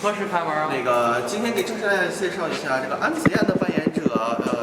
何时开门啊？那个，今天给正式来介绍一下这个安子燕的扮演者，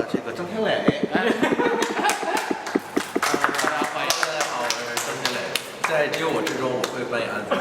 这个郑天磊。大家欢迎，大家好，我是郑天磊。在只有我之中，我会扮演安子燕。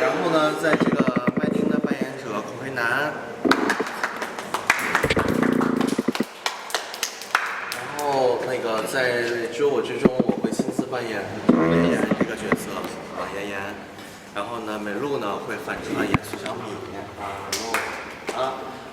然后呢，在这个麦丁的扮演者孔慧楠。然后那个在只有我之中，我会亲自扮演妍妍这个角色妍妍。然后呢，美露呢会反串演苏小米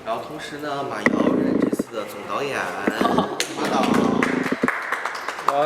然后同时呢，马瑶任这次的总导演，马导。我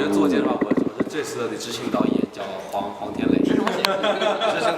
就自我介绍，我是这次的执行导演，叫黄天磊。执行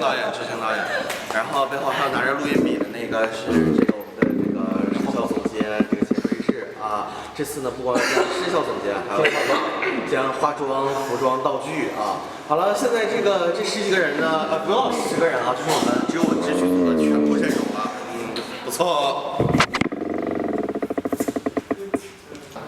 导演。然后背后还有拿着录音笔的那个是这个我们的这个视效总监，这个钱瑞士啊。这次呢，不光是视效总监，还有将化妆、服装、道具啊。好了，现在这十几个人呢，不到10个人啊，这是我们只有我这剧组的全部阵容了。不错。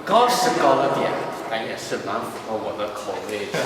高是高了点，但也是蛮符合我的口味的。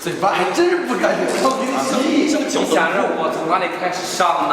嘴巴还真是不干净，超级细。你想让我从哪里开始上呢？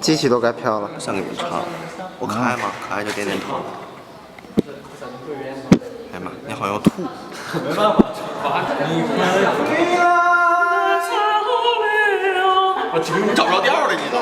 机器都该飘了。想给你们唱，我可爱吗？可爱就点点头。哎呀妈，你好像要吐。没办法，你回来。我听你找不着调了，你都。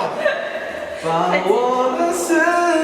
把我的思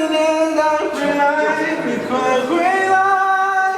念带回来，你快回来，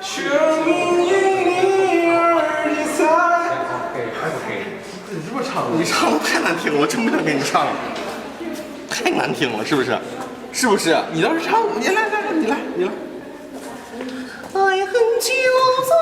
生命因你而精彩。你这么唱，你唱的太难听了，我真不想给你唱了。太难听了，是不是？是不是？你倒是唱，你来，你来。爱恨就在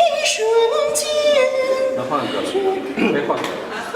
一瞬间。那换个歌，没换歌。海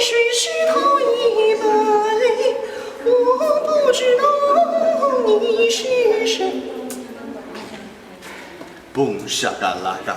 水石头一杯，我不知道你是谁。蹦沙嘎啦嘎。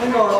温柔了。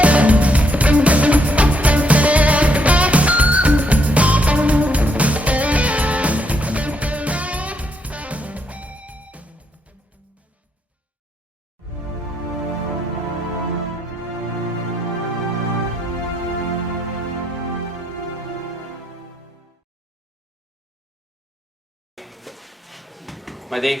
麦丁，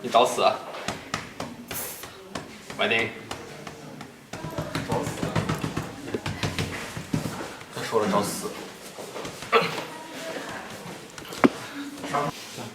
你找死啊！麦丁，找死！他说了找死。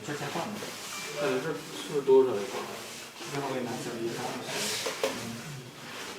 这才换的。这是不是多少一块？最后给拿走一张。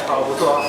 好，不错。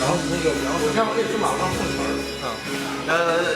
然后我这样可以去马上碰瓷儿。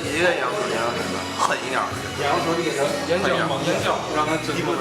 一个羊腿什么狠一点。羊头里的眼角嘛，眼角让它直出来。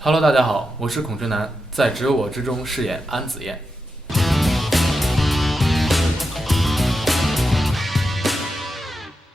Hello， 大家好，我是孔春楠，在只有我之中饰演安子燕。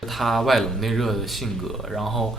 他外冷内热的性格，然后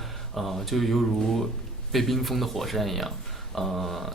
就犹如被冰封的火山一样，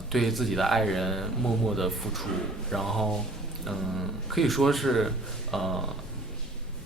对自己的爱人默默的付出，然后可以说是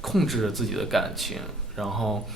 控制着自己的感情，然后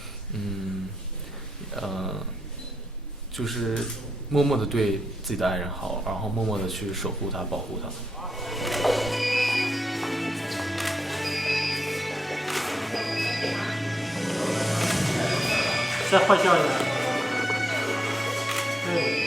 就是默默的对自己的爱人好，然后默默的去守护他、保护他。再坏笑一点。对。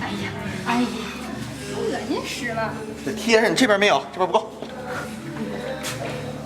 哎呀，哎呀，恶心死了！这贴上，你这边没有，这边不够。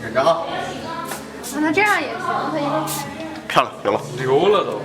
忍着啊！那这样也行，他一个漂亮，有了。流了都，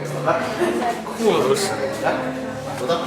裤子都湿。来，走的。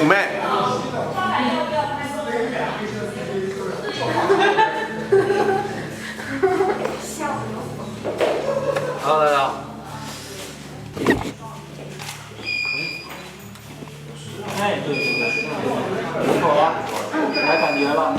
妩媚。Hello， 大家好。哎，对对对，不错啊，来感觉了。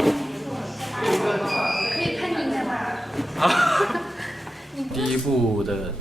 可以喷你一下吗？第一部的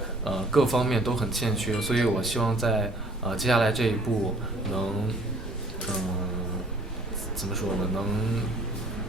各方面都很欠缺，所以我希望在接下来这一部能怎么说呢？能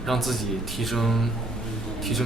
让自己提升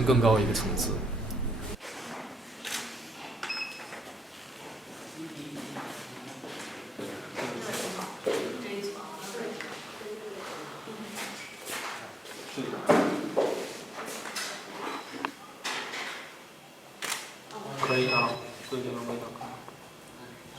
更高一个层次。可以啊，对这个味道，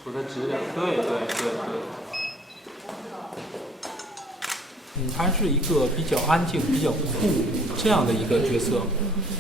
说的质量，对对对对。他是一个比较安静、比较酷这样的一个角色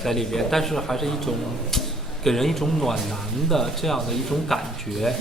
在里边，但是还是一种给人一种暖男的这样的一种感觉。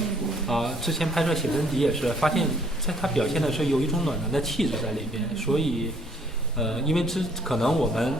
之前拍摄写真集也是发现，在他表现的是有一种暖男的气质在里边，所以因为可能我们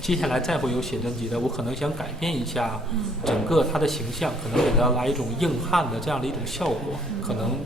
接下来再会有写真集的，我可能想改变一下整个他的形象，可能给他来一种硬汉的这样的一种效果，可能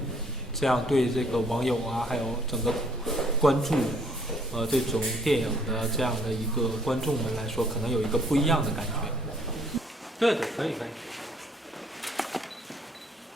这样对这个网友啊，还有整个关注这种电影的这样的一个观众们来说，可能有一个不一样的感觉。对对，可以可以。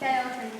加油，陈医。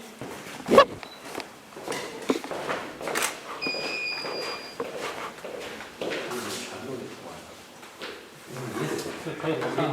可以可以。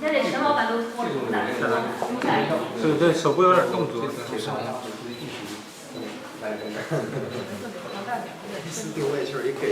这得陈老板都脱了的。对对，手部有点动作。定位就是也可以。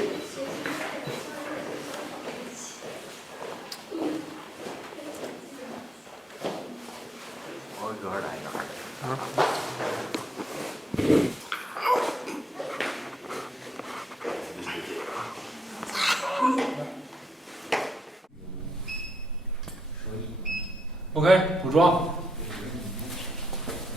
我给二来一个。OK，补妆。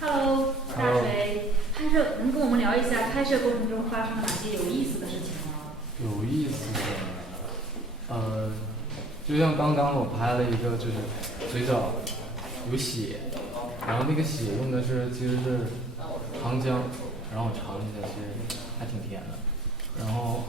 Hello， 大水，拍摄能跟我们聊一下拍摄过程中发生了哪些有意思的事情吗？有意思的，就像刚刚我拍了一个，就是嘴角有血，然后那个血用的其实是糖浆，然后我尝了一下，其实还挺甜的。然后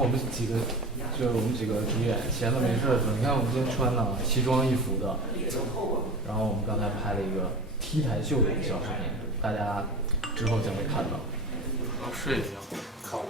我们几个主演闲的没事的时候，你看我们今天穿的奇装异服的，然后我们刚才拍了一个 T 台秀的一个小视频，大家之后将会看到。睡一觉。靠，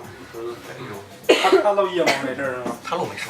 他露腋毛没事啊？他露没事，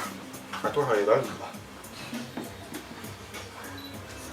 多少有点恶吧。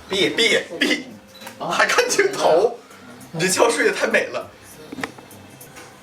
闭，还看镜头，你这觉睡得太美了。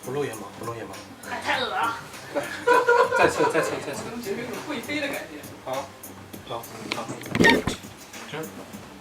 不露腋毛，不露腋毛。太恶了。再测。有种会飞的感觉。好，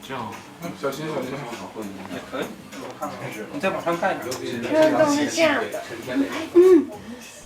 这样，小心。也可以，我看看。你再往上看一点。这个洞是这样的。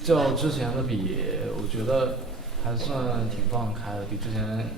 较之前的比，我觉得还算挺放开的，比之前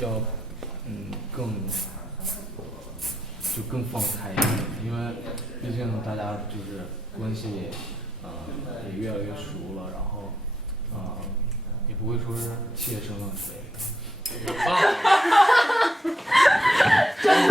要更放开一点，因为毕竟大家就是关系也越来越熟了，然后也不会说是怯生了之类的。真的。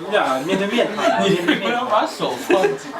你俩面对面谈，你不要把手放进。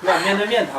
你俩面对面谈。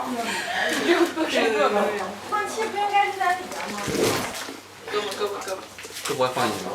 放气不应该是在里边吗？胳膊还放进去吗？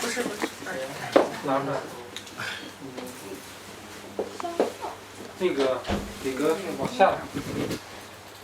不是。拿出来。那个李哥往下，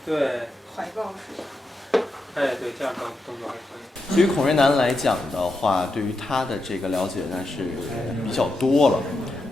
对，怀抱式。哎，对，这样动作还可以。对于孔瑞南来讲的话，对于他的这个了解那是比较多了，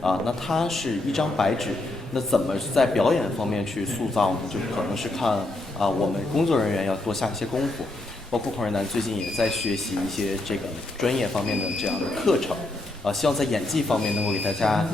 啊，那他是一张白纸，那怎么在表演方面去塑造呢？就可能是看啊，我们工作人员要多下一些功夫，包括孔瑞南最近也在学习一些这个专业方面的这样的课程，啊，希望在演技方面能够给大家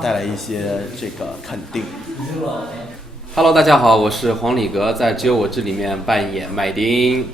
带来一些这个肯定。Hello， 大家好，我是黄礼格，在《只有我志》里面扮演麦丁。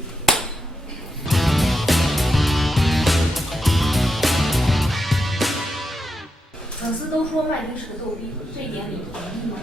粉丝都说麦丁是个逗逼，这一点你同意吗？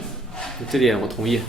这点我同意。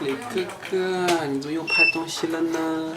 李哥哥，你怎么又拍东西了呢？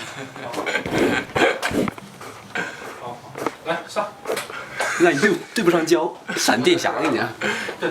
好，来上。那你对不上焦，闪电侠跟你讲。对，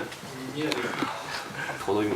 你也头都晕。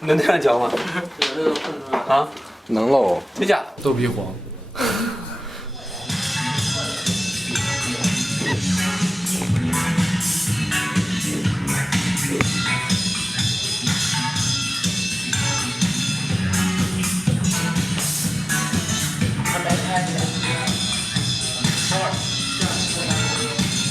能这样教吗？啊？能喽。真假的？逗逼黄。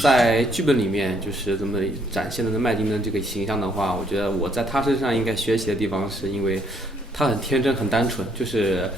在剧本里面，就是这么展现的麦丁的这个形象的话，我觉得我在他身上应该学习的地方，是因为他很天真、很单纯，就是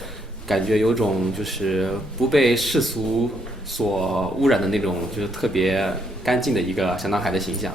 感觉有种就是不被世俗所污染的那种，就是特别干净的一个小男孩的形象。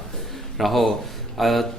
然后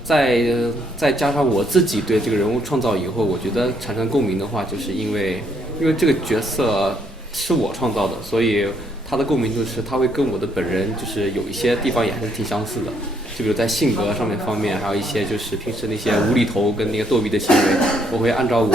再加上我自己对这个人物创造以后，我觉得产生共鸣的话，就是因为这个角色是我创造的，所以他的共鸣就是他会跟我的本人就是有一些地方也还是挺相似的，就比如在性格上面方面，还有一些就是平时那些无厘头跟那个逗逼的行为，我会按照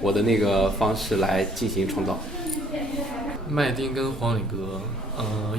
我的那个方式来进行创造。麦丁跟黄礼格，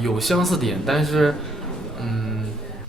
有相似点，但是，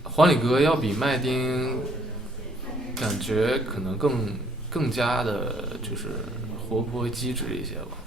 黄礼格要比麦丁感觉可能更加的就是活泼机智一些吧，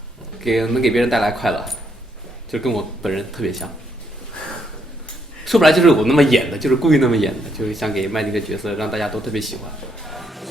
能给别人带来快乐。就跟我本人特别像，说不来就是我那么演的，就是故意那么演的，就是想给麦丁的角色让大家都特别喜欢。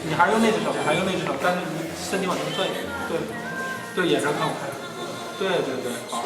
你还用那只手，还用那只手，但是你身体往前转一点，对，眼神看我，对，好，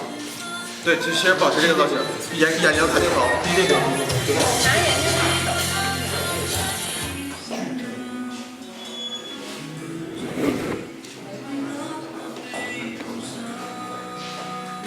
对，就其实保持这个造型，眼睛看镜头，低这个，拿眼睛看的。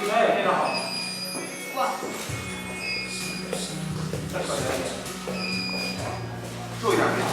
哎，非常好。哇！再转一点，注意点眉头，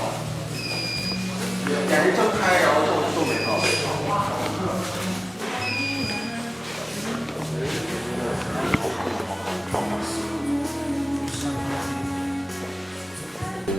眼睛睁开，然后皱眉头。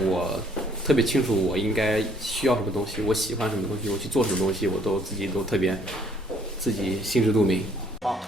我特别清楚我应该需要什么东西，我喜欢什么东西，我去做什么东西，我都自己特别自己心知肚明。好，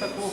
再哭。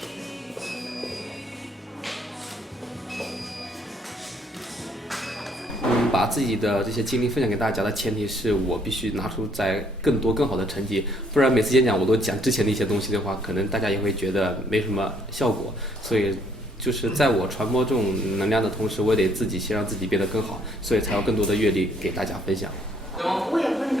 把自己的这些经历分享给大家的前提是我必须拿出在更多更好的成绩，不然每次演讲我都讲之前的一些东西的话，可能大家也会觉得没什么效果。所以就是在我传播这种能量的同时，我也得自己先让自己变得更好，所以才有更多的阅历给大家分享。我也问你，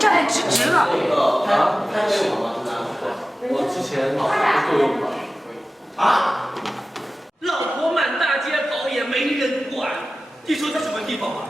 站得直直了。我之前够用吧？啊！老婆满大街跑也没人管，你说这什么地方啊？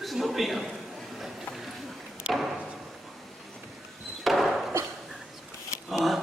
这什么病啊？啊！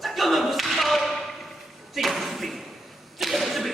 这根本不是刀，这个不是病，这个不是病。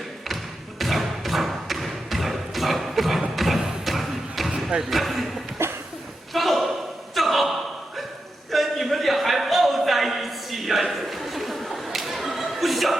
不许笑。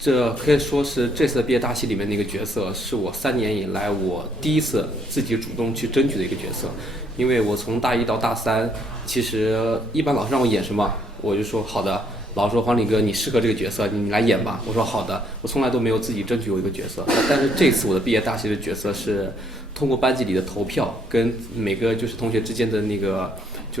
这可以说是这次毕业大戏里面的一个角色，是我3年以来我第一次自己主动去争取的一个角色。因为我从大1到大3，其实一般老师让我演什么，我就说好的。老师说黄礼哥，你适合这个角色，你来演吧。我说好的。我从来都没有自己争取过一个角色，但是这次我的毕业大戏的角色是通过班级里的投票，跟每个就是同学之间的那个就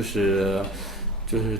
是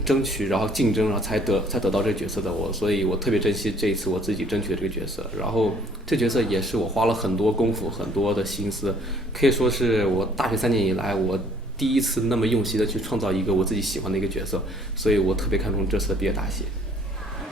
争取，然后竞争，然后才得到这个角色的我，所以我特别珍惜这一次我自己争取的这个角色。然后这角色也是我花了很多功夫、很多的心思，可以说是我大学3年以来我第一次那么用心的去创造一个我自己喜欢的一个角色，所以我特别看重这次的毕业大戏。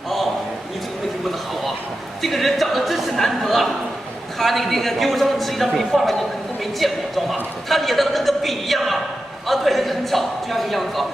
哦，你这个问题问得好啊！这个人长得真是难得啊！他那个给我是一张比画出来的，你都没见过，知道吗？他脸蛋跟个笔一样啊！啊，对，很巧，就像这个样子啊。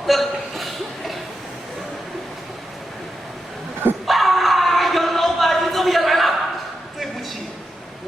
啊，袁老板，你怎么也来了？对不起，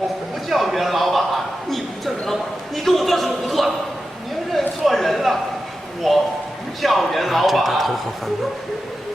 我不叫袁老板。你不叫袁老板，你跟我装什么糊涂啊？您认错人了，我不叫袁老板。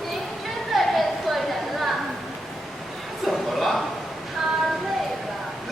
您真的认错人了。怎么了？他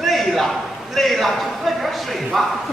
累了。累了就喝点水吧。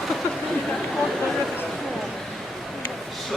水，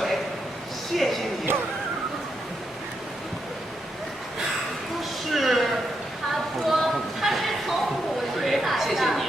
谢谢你。他说他是从武林来的。谢谢你。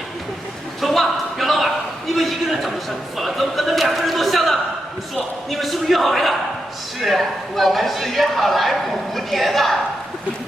说话，袁老板，你们一个人长得像就算了，怎么可能2个人都像呢？你们说，你们是不是约好来的？是，我们是约好来捕蝴蝶的。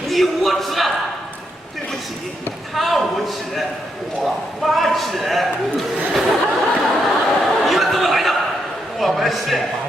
你无耻！对不起，他无耻，我8尺。你们怎么来的？我们是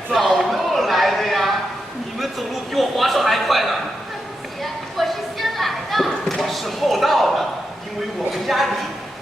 走路来的呀。你们走路比我滑手还快呢。我是先来的。我是后到的，因为我们家里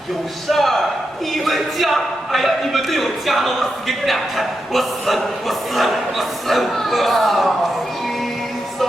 有事儿。你们家？哎呀，你们都有家了，我死给你们俩看！我死！轻松。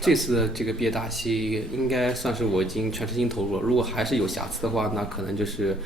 这次的这个毕业大戏应该算是我已经全身心投入了。如果还是有瑕疵的话，那可能就是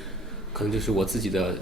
我自己的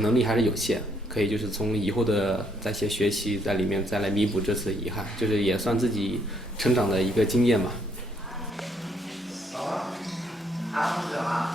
能力还是有限，可以就是从以后的再些学习在里面再来弥补这次遗憾，就是也算自己成长的一个经验吧。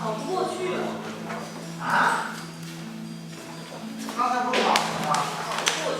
跑不过去了。啊？刚才不是跑了吗？跑不过去。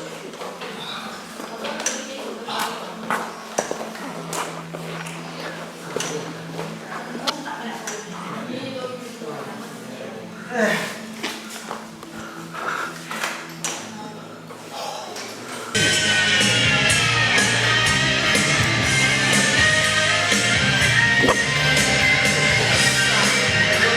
哎。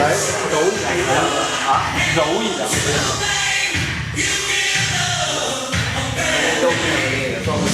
来揉一下啊，揉一下。都可以，都可以。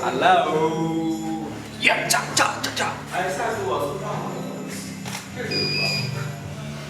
Hello， 呀，炸！哎，下次我送上。这是什么？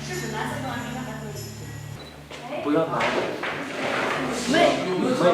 是指蓝色跟蓝色还可以。不要拿。妹。可以。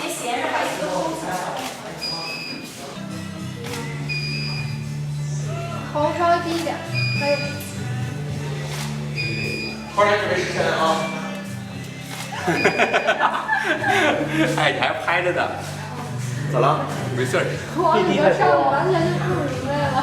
别闲着，把椅子收起来。头稍微低一点，可以。花莲准备实现啊。哎，你还拍着呢？咋了？没事儿。我你个上午完全就不明白了。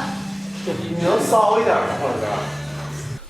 你能骚一点吗，或者？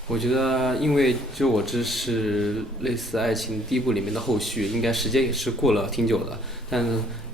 我觉得，因为就我知是类似爱情第一部里面的后续，应该时间也是过了挺久的，但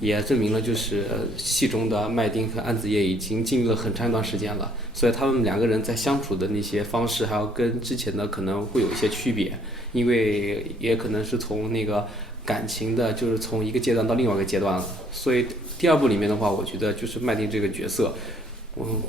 也证明了就是戏中的麦丁和安子叶已经经历了很长一段时间了，所以他们2个人在相处的那些方式，还有跟之前的可能会有一些区别，因为也可能是从那个感情的，就是从一个阶段到另外一个阶段了，所以第2部里面的话，我觉得就是麦丁这个角色。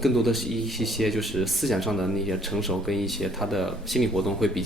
更多的是一些就是思想上的那些成熟跟一些他的心理活动会比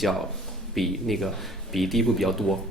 第一部比较多。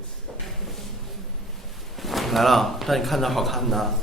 来了，带你看点好看的。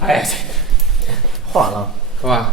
哎，画完了，干嘛？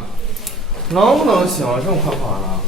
能不能行啊？这么快画完了？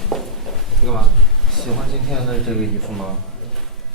干嘛？喜欢今天的这个衣服吗？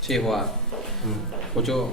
这衣服啊，我就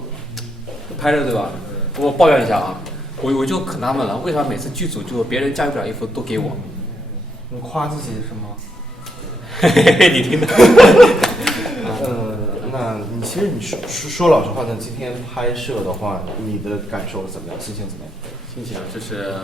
拍着对吧？我抱怨一下啊，我就可纳闷了，为啥每次剧组就别人驾驭不了衣服都给我？你夸自己是吗？你听的。那你其实你说老实话呢，今天拍摄的话，你的感受怎么样？心情怎么样？心情就是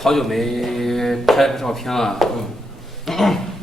好久没拍照片了，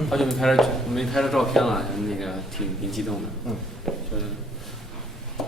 好久没拍着照片了，那个挺激动的，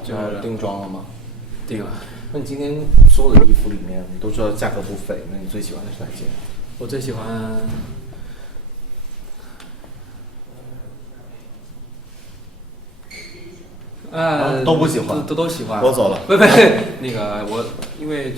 就是定妆了吗？定了。那你今天所有的衣服里面，你都知道价格不菲，那你最喜欢的是哪件？我最喜欢。都不喜欢，都喜欢。我走了。不，那个我因为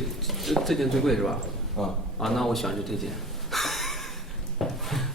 这件最贵是吧？那我喜欢就这件。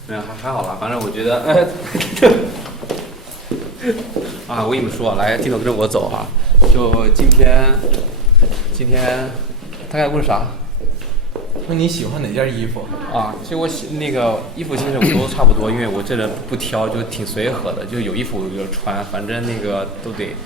没有，还好吧，反正我觉得，我跟你们说，来，镜头跟着我走哈。就今天大概问啥？那你喜欢哪件衣服？其实我那个衣服其实我都差不多，因为我这人不挑，就挺随和的，就有衣服我就穿，反正那个都得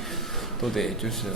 就是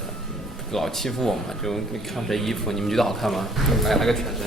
老欺负我嘛，就你看这衣服，你们觉得好看吗？来个全身，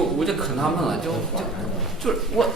我就可纳闷了，就是我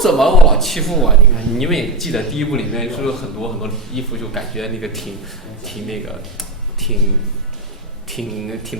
怎么我老欺负我？你看你们也记得第一部里面就是很多衣服，就感觉那个挺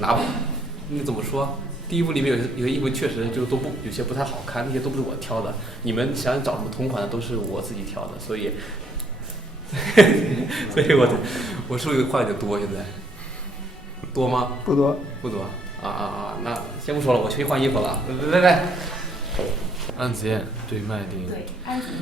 拿不，那怎么说？第一部里面有些衣服确实就有些不太好看，那些都不是我挑的。你们想找什么同款的都是我自己挑的，所以我说的话有点多，现在多吗？不多，不多那先不说了，我去换衣服了。来，安子燕对麦丁，对安子燕，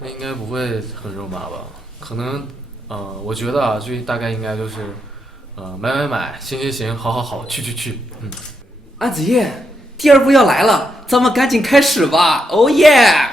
那应该不会很肉麻吧？可能我觉得就大概应该就是买，行，好，去，安子燕，第二部要来了，咱们赶紧开始吧！哦耶！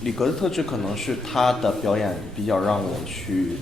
李格的特质可能是他的表演比较让我去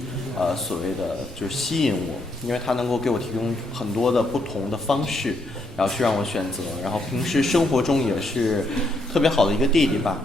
所谓的就是吸引我，因为他能够给我提供很多的不同的方式，然后去让我选择，然后平时生活中也是特别好的一个弟弟吧，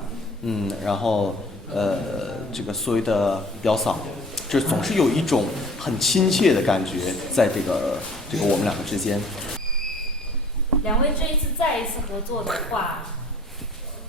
然后这个所谓的表嫂，这总是有一种很亲切的感觉在这个我们两个之间。两位这一次再一次合作的话，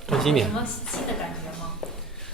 有什么新的感觉吗？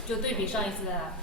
就对比上一次的。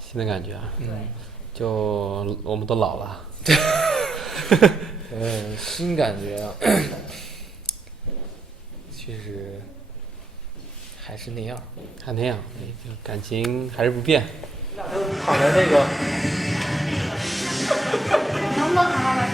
新的感觉啊？对。就我们都老了。新感觉啊，其实还是那样，感情还是不变。躺在那个，能不能躺到那儿？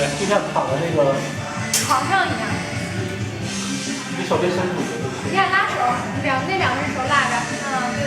来，就像躺在那个床上一样。你手别伸出去。你看拉手，那两个人手拉着，对。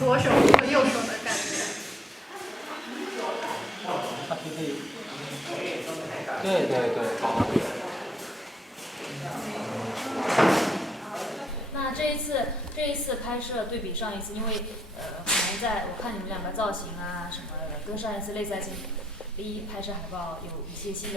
左手和右手的感觉。对，好。那这一次拍摄对比上一次，因为可能我看你们两个造型啊什么的，跟上一次类似性，拍摄海报有一些新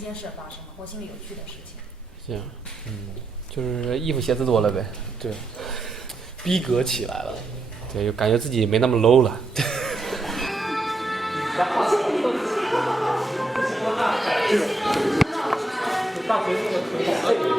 鲜事发生了，或新的有趣的事情。这样，就是衣服鞋子多了呗。对，逼格起来了。对，就感觉自己没那么 low 了。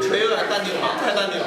锤有点淡定了，太淡定了。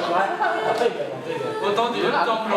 我到底装不装？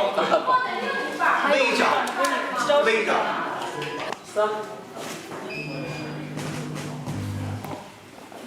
微着。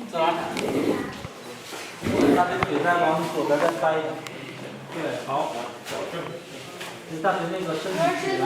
这玩意大腿腿再往左边再翻一下。对，好。大腿那个身体起来。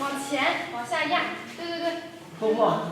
往前，往下压。对。不，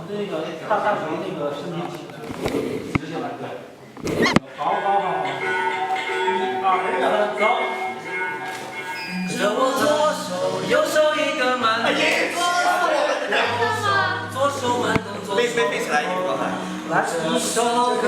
那个大腿那个身体直起来，对。好。1、2，走。跟着我左手右手一个慢动作。飞起来，一个状态。来，一首歌，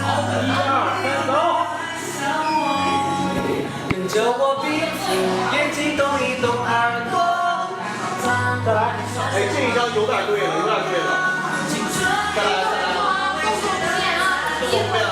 好，1、2、3，走。跟着我闭上眼睛，动一动耳朵。再来，哎，这一张有点对了，有点对了。再来，不变啊。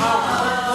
好，走。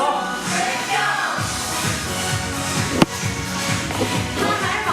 往边上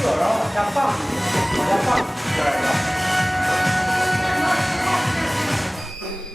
侧，然后往下放，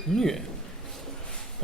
虐吧，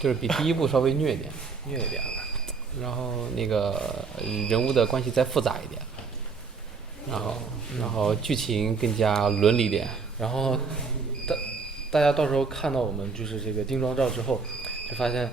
就是比第一部稍微虐一点，然后那个人物的关系再复杂一点，然后剧情更加伦理点，然后大家到时候看到我们就是这个定妆照之后，就发现，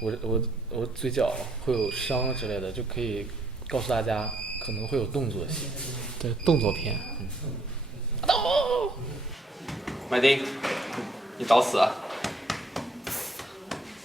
我嘴角会有伤之类的，就可以告诉大家可能会有动作戏。对，动作片。麦丁，你找死啊！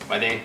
麦丁，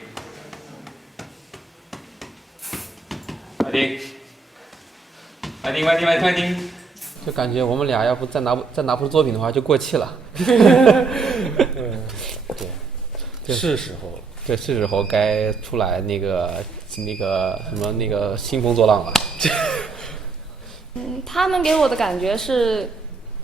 麦丁，就感觉我们俩要不再拿部作品的话，就过气了。对，是时候了。对，是时候该出来那个什么那个兴风作浪了。他们给我的感觉是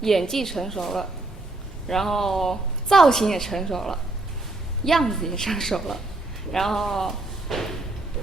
演技成熟了，然后造型也成熟了，样子也成熟了，然后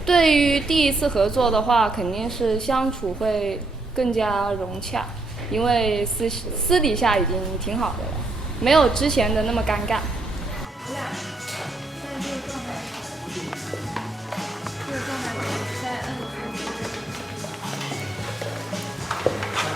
对于第一次合作的话，肯定是相处会更加融洽，因为私底下已经挺好的了，没有之前的那么尴尬。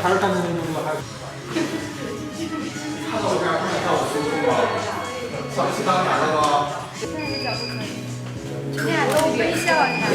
还是看那个还是。看到这样，看我输出吗？上期刚拿的吗？现在这角度可以，你俩都微笑一下。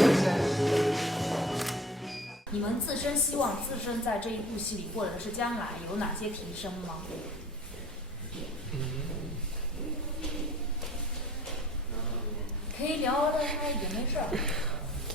你们自身希望自身在这一部戏里或者是将来有哪些提升吗？可以聊的也没事儿。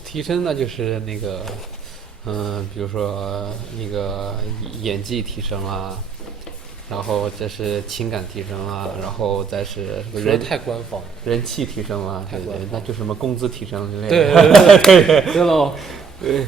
提升那就是那个，比如说那个演技提升啦，然后这是情感提升啦，然后再是太官方，人气提升啦，对对，那就什么工资提升之类的。对喽，对。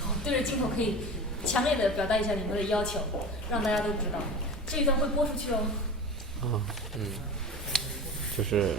好，对着镜头可以强烈的表达一下你们的要求，让大家都知道。这一段会播出去哦。就是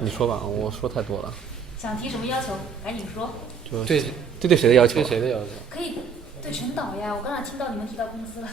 你说吧，我说太多了。想提什么要求，赶紧说。就对谁的要求？对谁的要求？可以对陈导呀，我刚才听到你们提到公司了。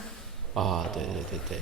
啊，对，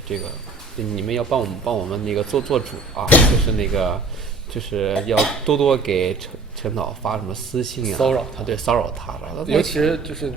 这个你们要帮我们那个做主啊，就是那个就是要多多给陈导发什么私信啊，骚扰他，对，骚扰他，尤其是就是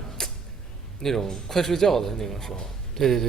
那种快睡觉的那种时候。对，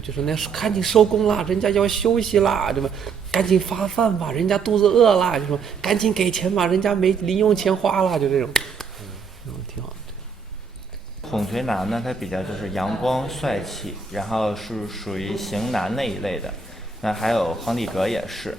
就是那赶紧收工啦，人家要休息啦，对吧？赶紧发饭吧，人家肚子饿啦，就说赶紧给钱吧，人家没零用钱花啦，就这种，挺好的。孔垂男呢，他比较就是阳光帅气，然后是属于型男那一类的。那还有黄帝格也是，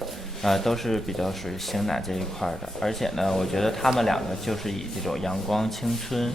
都是比较属于型男这一块的。而且呢，我觉得他们两个就是以这种阳光青春，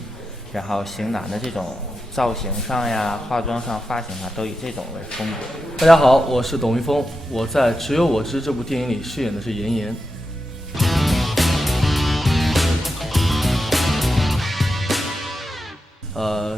然后型男的这种造型上呀、化妆上、发型上都以这种为风格。大家好，我是董一峰，我在《只有我知》这部电影里饰演的是严严。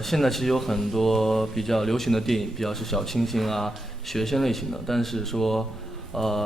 现在其实有很多比较流行的电影，比较是小清新啊、学生类型的，但是说，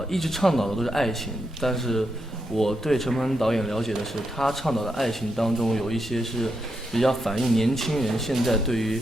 一直倡导的都是爱情。但是我对陈鹏导演了解的是，他倡导的爱情当中有一些是比较反映年轻人现在对于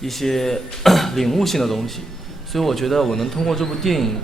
一些领悟性的东西。所以我觉得我能通过这部电影，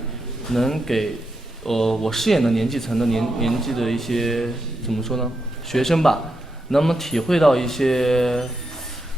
能给我饰演的年纪层的年纪的一些怎么说呢，学生吧，能不能体会到一些。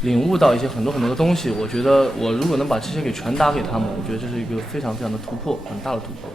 领悟到一些很多的东西，我觉得我如果能把这些给传达给他们，我觉得这是一个非常的突破，很大的突破。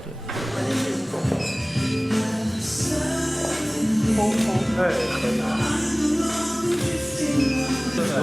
对，可以。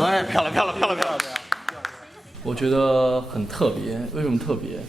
哎，漂亮！我觉得很特别，为什么特别？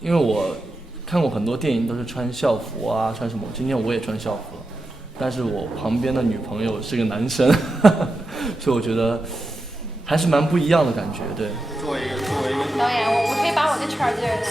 因为我看过很多电影都是穿校服啊，穿什么？今天我也穿校服了。但是我旁边的女朋友是个男生，所以我觉得还是蛮不一样的感觉，对。作为一个导演，我可以把我的圈接着呢。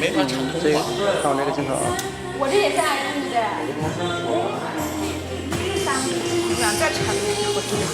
没法成功吧？看我这个镜头啊。我这也是 SD 的。你俩再缠着我这样，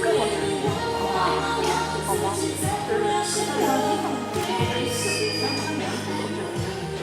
跟我好吗？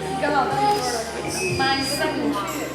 你跟老大一桌的，妈，你不带你去。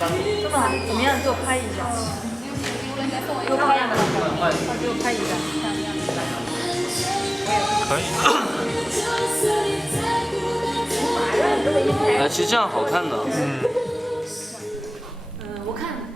真的怎么样？给我拍一下。给我拍一下，给我拍一下。可以。哎，其实这样好看的。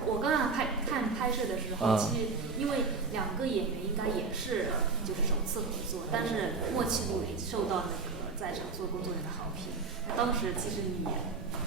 我刚刚看拍摄的时候，其实因为2个演员应该也是就是首次合作，但是默契度也受到那个在场所有工作人员的好评。那当时其实你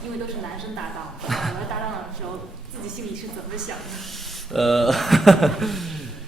因为都是男生搭档，我要搭档的时候，自己心里是怎么想的？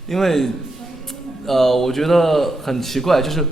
因为我觉得很奇怪，就是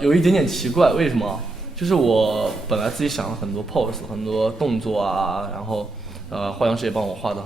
有一点点奇怪，为什么？就是我本来自己想了很多 pose， 很多动作啊，然后化妆师也帮我画得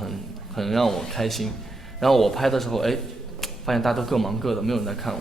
很让我开心。然后我拍的时候，哎，发现大家都各忙各的，没有人在看我。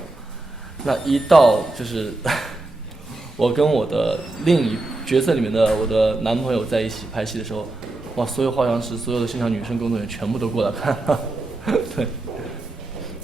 那一到就是我跟我的另一角色里面的我的男朋友在一起拍戏的时候，哇，所有化妆师、所有的现场女生工作人员全部都过来看了，对。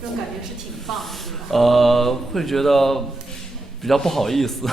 这种感觉是挺棒的。会觉得比较不好意思。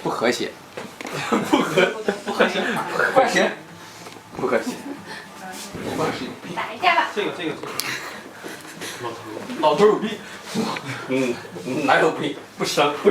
不和谐，不和谐，打一架吧。这个，老头有病。哪有病？不生。不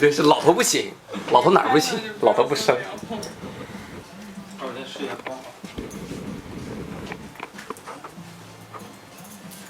对，是老头不行，老头哪儿不行？老头不生。我先试一下光。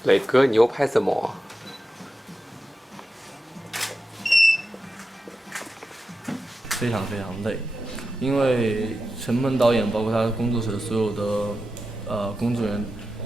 磊哥，你又拍什么？非常非常累，因为陈梦导演包括他工作室的所有的工作人员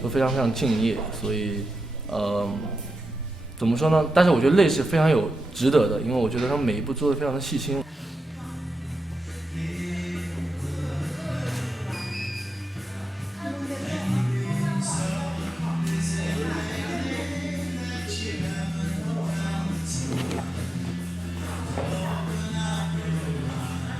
都非常非常敬业，所以怎么说呢？但是我觉得累是非常有值得的，因为我觉得他们每一步做的非常的细心。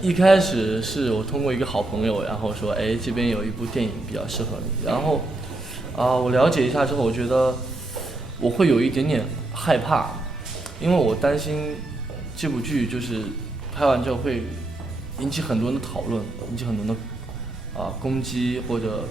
一开始是我通过一个好朋友，然后说，哎，这边有一部电影比较适合你。然后，我了解一下之后，我觉得我会有一点点害怕，因为我担心这部剧就是拍完之后会引起很多人的讨论，引起很多人的攻击或者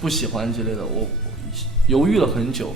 不喜欢之类的。我犹豫了很久，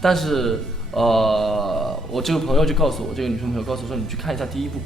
但是我这个朋友就告诉我，这个女生朋友告诉我说，你去看一下第一部。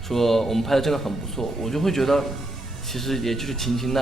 说我们拍的真的很不错，我就会觉得，其实也就是情情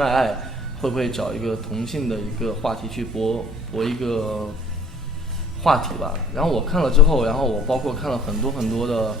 爱爱，会不会找一个同性的一个话题去博一个话题吧。然后我看了之后，然后我包括看了很多的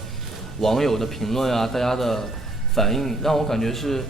网友的评论啊，大家的反应，让我感觉其实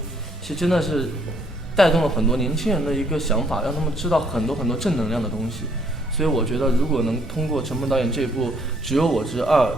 真的是带动了很多年轻人的一个想法，让他们知道很多正能量的东西。所以我觉得，如果能通过陈鹏导演这部《只有我之二》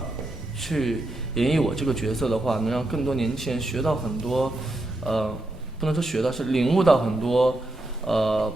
去演绎我这个角色的话，能让更多年轻人学到很多，不能说学到，是领悟到很多的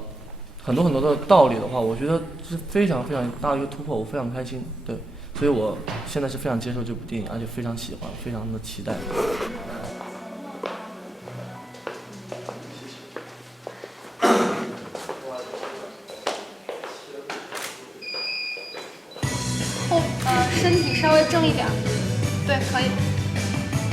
道理的话，我觉得是非常非常大的一个突破，我非常开心。对，所以我现在是非常接受这部电影，而且非常喜欢，非常的期待。身体稍微正一点，对，可以。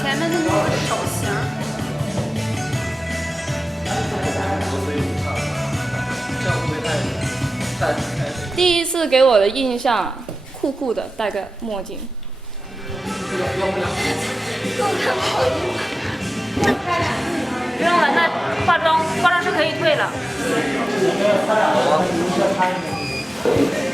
前面的那个手型。第一次给我的印象，酷酷的，戴个墨镜。不用了，那化妆师可以退了。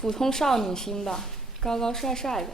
普通少女心吧，高高帅帅的，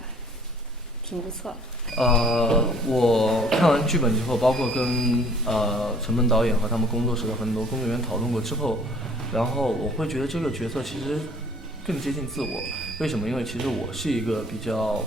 挺不错。我看完剧本之后，包括跟陈梦导演和他们工作室的很多工作人员讨论过之后，然后我会觉得这个角色其实更接近自我。为什么？因为其实我是一个比较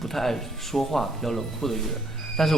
不太爱说话、比较冷酷的一个人，但是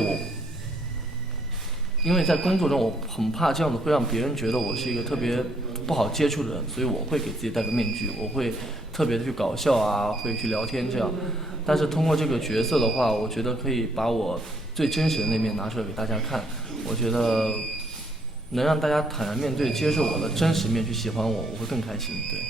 因为在工作中我很怕这样子会让别人觉得我是一个特别不好接触的人，所以我会给自己戴个面具，我会特别的去搞笑啊，会去聊天这样。但是通过这个角色的话，我觉得可以把我最真实的那面拿出来给大家看，我觉得能让大家坦然面对、接受我的真实面去喜欢我，我会更开心。对。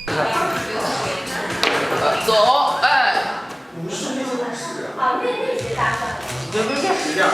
走，哎。好，那谁打算？那10点啊。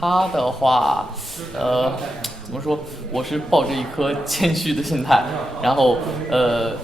他的话，怎么说？我是抱着一颗谦虚的心态，然后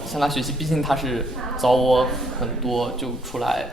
向他学习。毕竟他是早我很多就出来，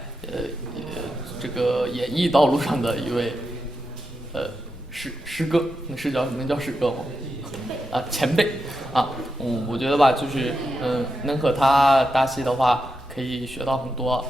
这个演艺道路上的一位，师哥，能叫师哥吗？前辈啊，我觉得吧，就是能和他搭戏的话，可以学到很多。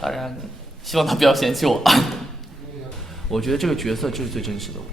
当然，希望他不要嫌弃我。我觉得这个角色就是最真实的我。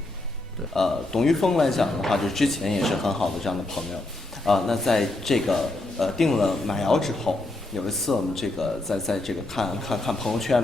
对，董玉峰来讲的话，就是之前也是很好的这样的朋友。那在这个定了马瑶之后，有一次我们这个在这个看朋友圈，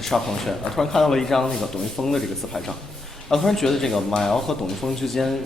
刷朋友圈，突然看到了一张那个董玉峰的这个自拍照，突然觉得这个马瑶和董玉峰之间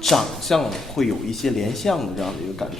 长相会有一些联想的这样的一个感觉。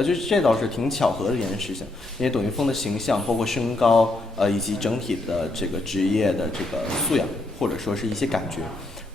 就是这倒是挺巧合的一件事情，因为董玉峰的形象，包括身高，以及整体的这个职业的这个素养，或者说是一些感觉，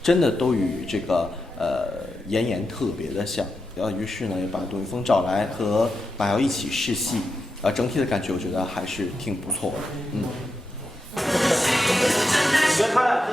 真的都与这个妍特别的像。于是呢，也把董玉峰找来和马瑶一起试戏，整体的感觉我觉得还是挺不错的。别看了，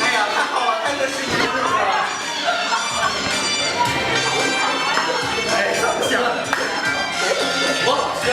哎呀，太好了，太合适你了。王老师，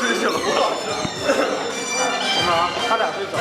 真是了，王老师。什么？他俩睡着了，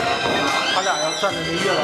他俩要站着那月亮。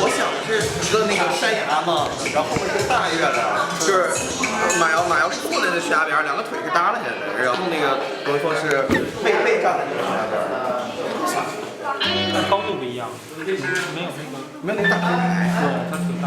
我想的是一个那个山崖嘛，然后后面是大月亮，就是马瑶是坐在那悬崖边，两个腿是耷拉下来的，然后那个董玉峰是背站在那个悬崖边的。但高度不一样，没有那个大平台，对，他腿大。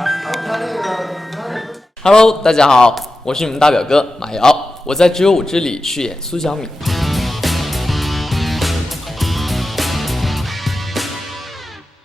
Hello， 大家好，我是你们大表哥马瑶，我在《只有我之里》饰演苏小米。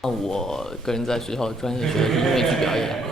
我个人在学校专业学的是音乐剧表演，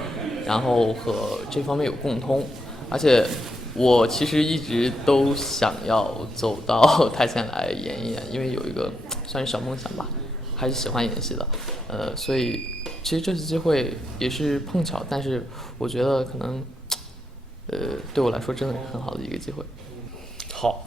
然后和这方面有共通，而且我其实一直都想要走到台前来演一演，因为有一个算是小梦想吧，还是喜欢演戏的，所以其实这次机会也是碰巧，但是我觉得可能，对我来说真的是很好的一个机会。好，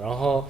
然后，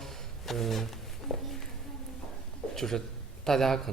就是大家可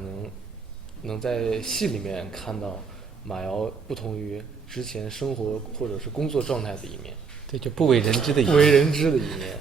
能在戏里面看到马瑶不同于之前生活或者是工作状态的一面，对，就不为人知的一面，不为人知的一面，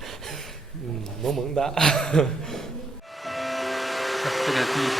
萌萌哒。这个第一条。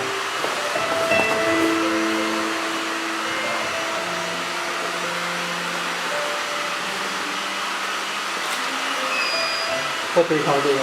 后背靠这个。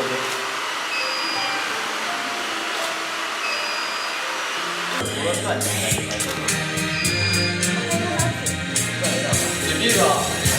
紧闭上还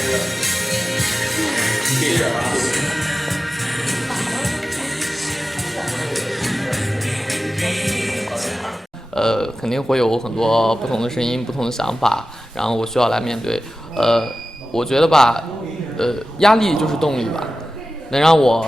是给一点吧？肯定会有很多不同的声音、不同的想法，然后我需要来面对。我觉得吧，压力就是动力吧，能让我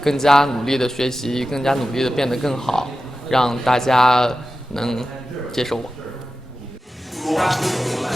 更加努力的学习，更加努力的变得更好，让大家能接受我。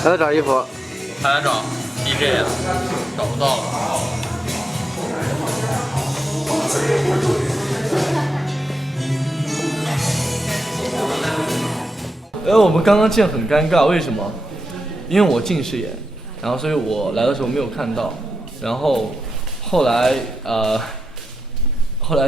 还在找衣服？还在找 DJ 啊，找不到了。我们刚刚见很尴尬，为什么？因为我近视眼，然后所以我来的时候没有看到，然后后来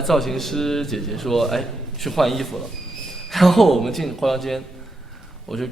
造型师姐姐说，哎，去换衣服了，然后我们进化妆间，我就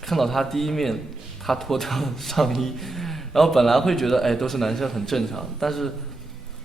看到他第一面，他脱掉了上衣，然后本来会觉得，哎，都是男生很正常，但是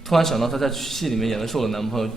突然想到他在戏里面演的是我的男朋友，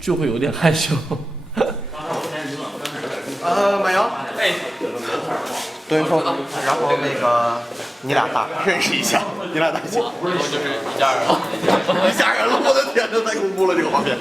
就会有点害羞。马瑶，哎，对说，然后那个你俩认识一下，你俩大姐，就是一家人了，一家人了，我的天，这太恐怖了，这个画面。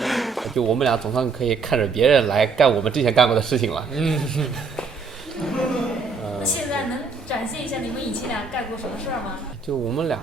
就我们俩总算可以看着别人来干我们之前干过的事情了。那现在能展现一下你们以前俩干过什么事儿吗？就我们俩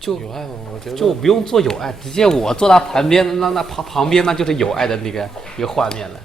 就有爱吗？我觉得就不用做有爱，直接我坐他旁边，那旁边那就是有爱的那个一个画面了。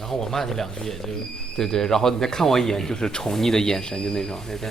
然后我骂你2句也就对，然后你再看我一眼就是宠溺的眼神，就那种，对。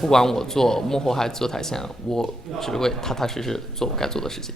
不管我做幕后还是做台前，我只会踏踏实实做我该做的事情。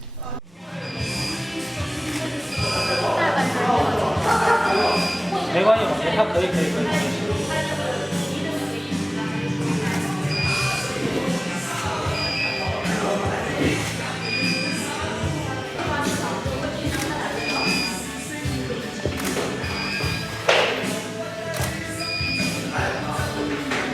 没关系，他可以。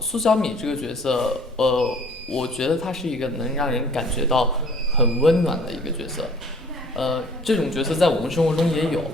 苏小米这个角色，我觉得他是一个能让人感觉到很温暖的一个角色。这种角色在我们生活中也有，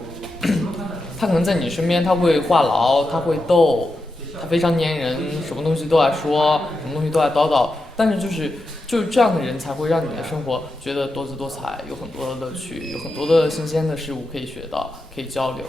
他可能在你身边，他会话痨，他会逗，他非常粘人，什么东西都爱说，什么东西都爱叨叨。但是就是这样的人才会让你的生活觉得多姿多彩，有很多的乐趣，有很多的新鲜的事物可以学到，可以交流，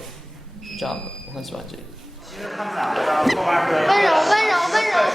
是这样的，我很喜欢这个。温柔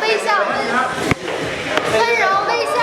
微笑，温柔微笑。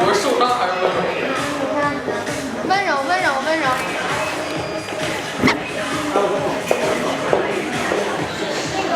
我是受伤还是温柔？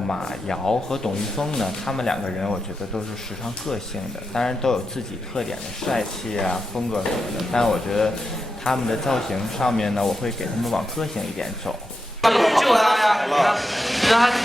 马瑶和董一峰呢，他们2个人我觉得都是时尚个性的，当然都有自己特点的帅气啊、风格什么的。但我觉得他们的造型上面呢，我会给他们往个性一点走。就他呀，其实还挺，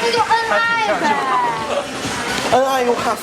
那就恩爱呗。恩爱又怕俗，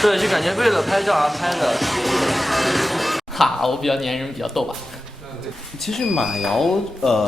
对，就感觉为了拍照而拍的。哈，我比较粘人，比较逗吧。其实马瑶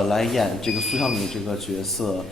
来演这个苏小米这个角色，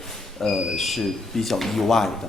是比较意外的，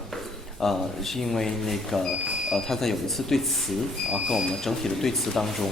是因为那个他在有一次对词跟我们整体的对词当中。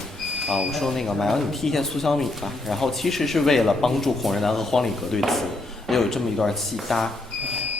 我说那个马瑶，你替一下苏小米吧。然后其实是为了帮助孔仁南和荒里格对词，又有这么一段戏搭。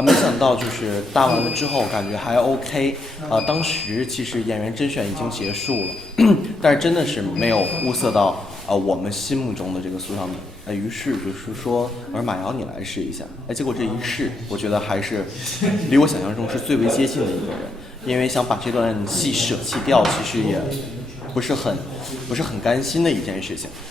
没想到就是搭完了之后感觉还 OK。当时其实演员甄选已经结束了，但是真的是没有物色到我们心目中的这个苏小米。于是就是说，我说马瑶你来试一下。结果这一试，我觉得还是离我想象中是最为接近的一个人，因为想把这段戏舍弃掉，其实也不是很甘心的一件事情。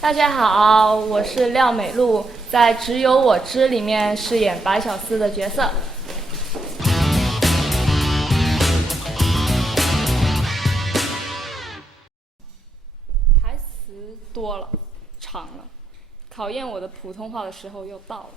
大家好，我是廖美露，在《只有我知》里面饰演白小司的角色。台词多了，长了，考验我的普通话的时候又到了。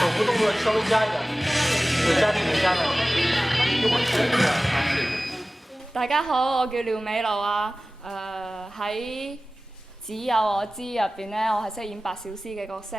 手部动作稍微加一点，有加点没加的。大家好，我叫廖美露啊。喺《只有我知》入邊咧，我係飾演白小司嘅角色。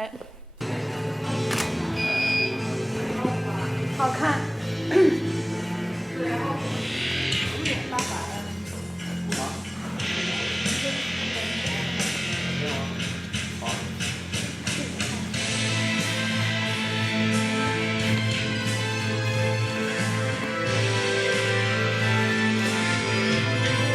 好看。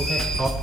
OK， 好。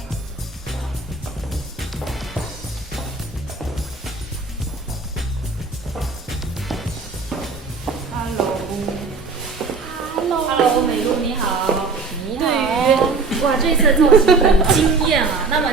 Hello， 美露你好。你好。对于哇，这一次的造型很惊艳啊。那么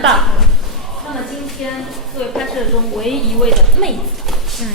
今天作为拍摄中唯一一位的妹子，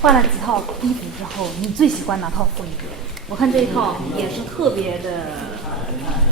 换了几套衣服之后，你最喜欢哪套风格？我看这一套也是特别的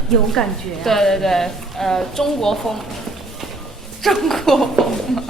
有感觉。对对对，中国风。中国风嘛。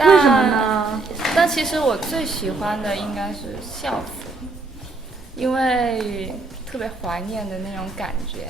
为什么呢？但其实我最喜欢的应该是校服，因为特别怀念的那种感觉。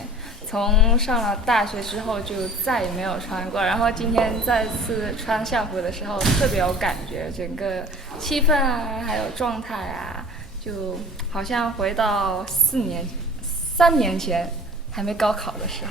从上了大学之后就再也没有穿过，然后今天再次穿校服的时候特别有感觉，整个气氛啊，还有状态啊，就好像回到3年前还没高考的时候。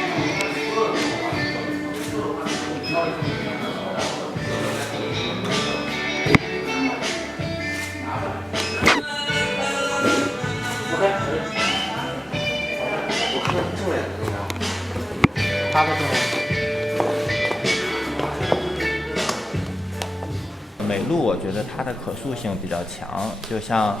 美露我觉得它的可塑性比较强，就像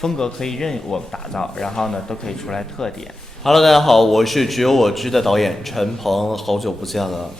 风格可以任我打造，然后呢都可以出来特点。Hello， 大家好，我是只有我知的导演陈鹏，好久不见了。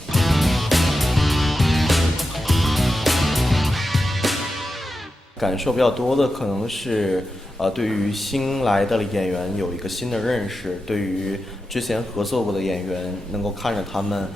感受比较多的可能是对于新来的演员有一个新的认识，对于之前合作过的演员能够看着他们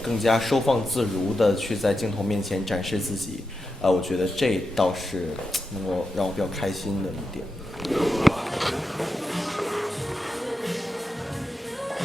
更加收放自如的去在镜头面前展示自己，我觉得这倒是能够让我比较开心的一点。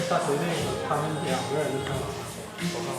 大学那个他们2个人的头发。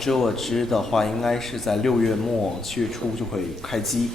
只有我知的话，应该是在6月末7月初就会开机。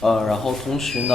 然后同时呢，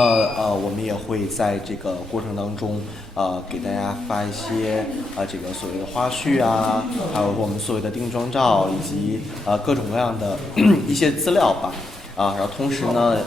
我们也会在这个过程当中，给大家发一些这个所谓的花絮啊，还有我们所谓的定妆照，以及各种各样的一些资料吧。然后同时呢，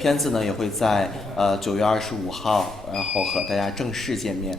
片子呢也会在9月25号，然后和大家正式见面。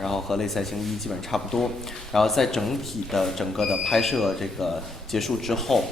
然后和《类赛行1》基本差不多，然后在整个的拍摄这个结束之后，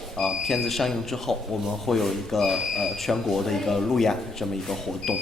片子上映之后，我们会有一个全国的一个路演这么一个活动，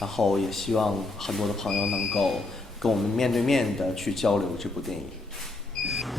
然后也希望很多的朋友能够跟我们面对面的去交流这部电影。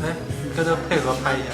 哎，你跟他配合拍一下。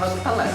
让他来。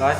来。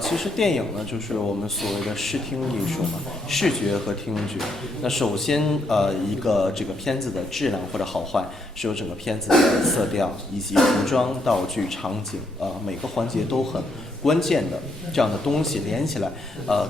其实电影呢，就是我们所谓的视听艺术嘛，视觉和听觉。那首先，一个这个片子的质量或者好坏，是由整个片子的色调以及服装、道具、场景，每个环节都很关键的这样的东西连起来，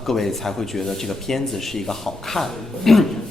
各位才会觉得这个片子是一个好看、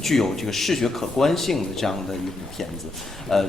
具有这个视觉可观性的这样的一部片子。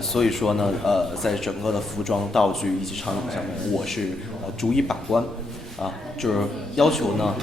所以说呢，在整个的服装、道具以及场景上面，我是逐一把关。就是要求呢，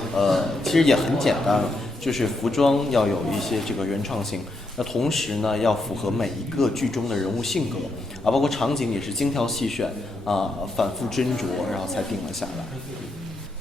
其实也很简单，就是服装要有一些这个原创性，那同时呢，要符合每一个剧中的人物性格，包括场景也是精挑细选，反复斟酌，然后才定了下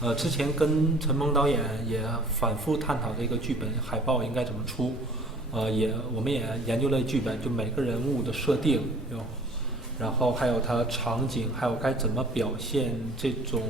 来。之前跟陈鹏导演也反复探讨这个剧本海报应该怎么出，我们也研究了剧本，就每个人物的设定，然后还有它场景，还有该怎么表现这种。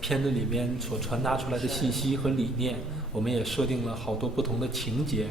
片子里面所传达出来的信息和理念，我们也设定了好多不同的情节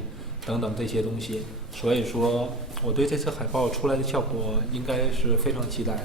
等等这些东西，所以说我对这次海报出来的效果应该是非常期待的。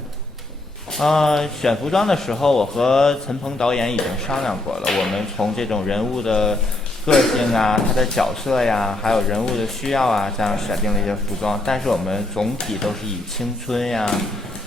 选服装的时候，我和陈鹏导演已经商量过了，我们从这种人物的个性啊，他的角色呀，还有人物的需要啊，这样选定了一些服装，但是我们总体都是以青春呀，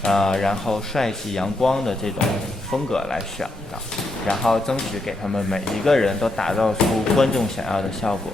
然后帅气阳光的这种风格来选的，然后争取给他们每一个人都打造出观众想要的效果。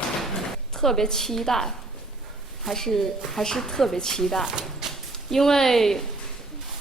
特别期待，还是特别期待，因为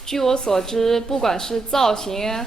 据我所知，不管是造型，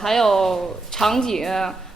还有场景，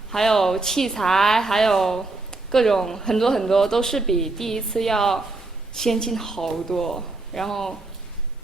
还有器材，还有各种很多都是比第一次要先进好多，然后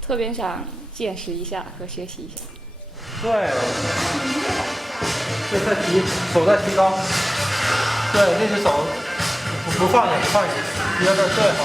特别想见识一下和学习一下。对，这再提手再提高，对，那只手不放下，提到这儿，对，好。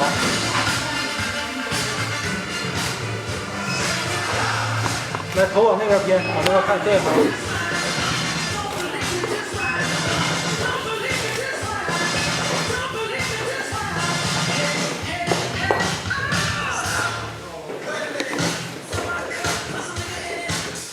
来，头往那边偏，往那边看，对，好。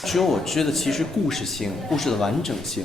只有我知的，其实故事性、故事的完整性，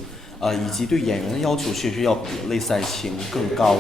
以及对演员的要求，其实要比类似爱情更高。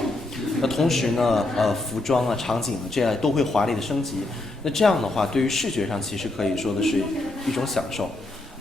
那同时呢，服装啊、场景啊这样都会华丽的升级。那这样的话，对于视觉上其实可以说的是一种享受。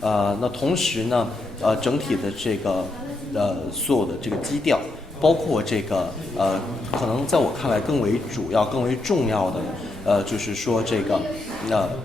那同时呢，整体的这个所有的这个基调，包括这个可能在我看来更为主要、更为重要的，就是说这个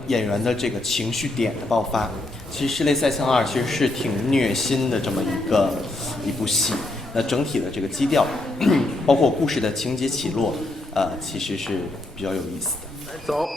演员的这个情绪点的爆发。其实《室内赛象2》其实是挺虐心的这么一部戏。那整体的这个基调，包括故事的情节起落，其实是比较有意思的。来走。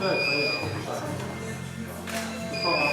对，可以了。不错啊。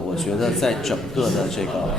我觉得在整个的这个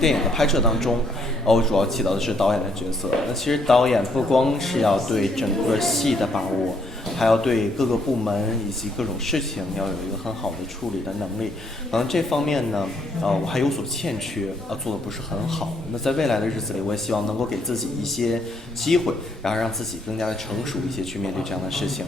电影的拍摄当中，我主要起到的是导演的角色。那其实导演不光是要对整个戏的把握，还要对各个部门以及各种事情要有一个很好的处理的能力。可能这方面呢，我还有所欠缺，做的不是很好。那在未来的日子里，我也希望能够给自己一些机会，然后让自己更加的成熟一些去面对这样的事情。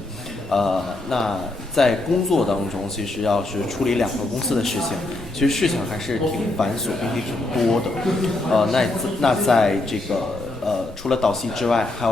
那在工作当中，其实要是处理2个公司的事情，其实事情还是挺繁琐并且挺多的。那在这个除了导戏之外，还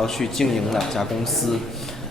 要去经营2家公司，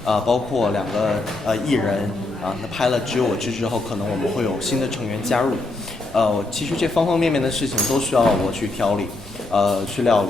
包括2个艺人啊。那拍了《只有我知》之后，可能我们会有新的成员加入。其实这方方面面的事情都需要我去调理，去料理。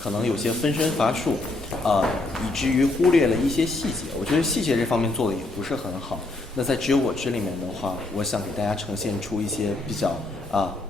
可能有些分身乏术，以至于忽略了一些细节。我觉得细节这方面做的也不是很好。那在《只有我知》里面的话，我想给大家呈现出一些比较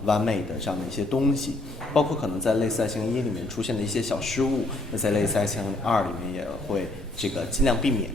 完美的这样的一些东西，包括可能在《类似爱情1》里面出现的一些小失误，那在《类似爱情2》里面也会这个尽量避免。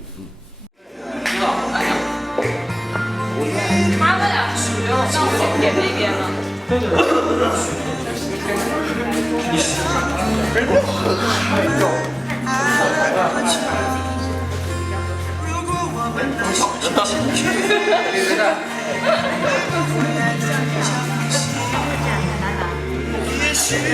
他们俩是属于让我点那边了。不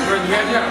是，你看这样，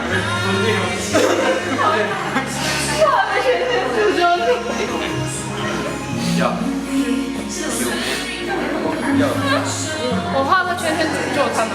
我怕他全天诅咒他们。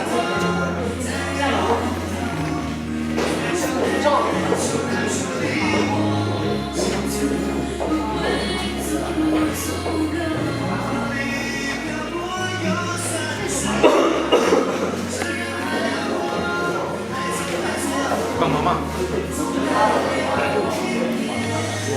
帮忙吗？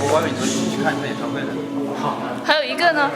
我以为你去看他演唱会呢。好。还有一个呢？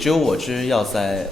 只有我知要在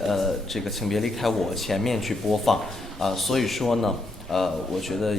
这个请别离开我前面去播放所以说呢我觉得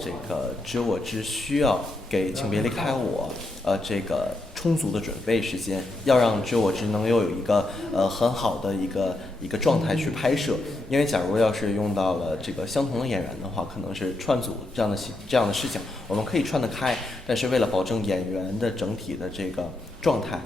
这个只有我知需要给请别离开我这个充足的准备时间，要让只有我知能有一个很好的一个状态去拍摄。因为假如要是用到了这个相同的演员的话，可能是串组这样的事情，我们可以串得开，但是为了保证演员的整体的这个状态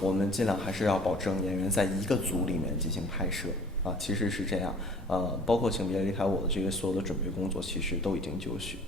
我们尽量还是要保证演员在一个组里面进行拍摄。啊，其实是这样，包括请别离开我的这些所有的准备工作，其实都已经就绪，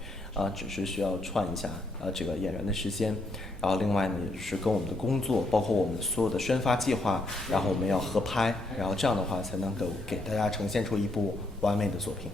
只是需要串一下这个演员的时间，然后另外呢，也是跟我们的工作，包括我们所有的宣发计划，然后我们要合拍，然后这样的话才能给大家呈现出一部完美的作品。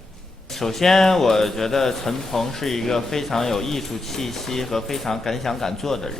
首先，我觉得陈鹏是一个非常有艺术气息和非常敢想敢做的人。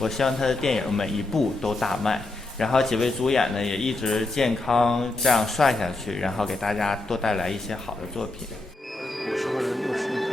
我希望他的电影每一部都大卖，然后几位主演呢也一直健康这样帅下去，然后给大家多带来一些好的作品。50个人60一看，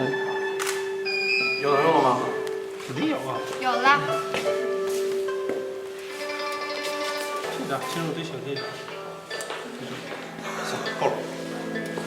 有人用了吗？肯定有啊。有啦。这个进入最小这个。行，够了。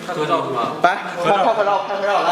合照是吗？来，拍合照，来。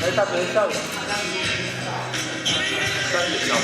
来，大腿下去。专业项目。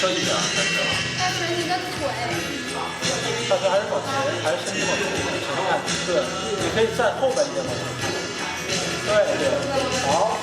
侧一点，大腿你的腿。大腿还是往前，还是身体往前看。对，你可以站后边一点往前看。对，好。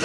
对。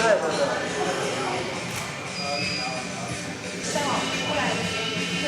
再往出来一点，对。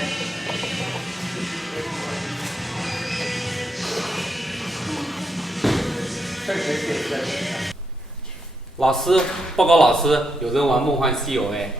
老师，报告老师，有人玩《梦幻西游》哎。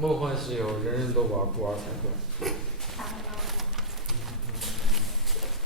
梦幻西游人人都玩，不玩才怪。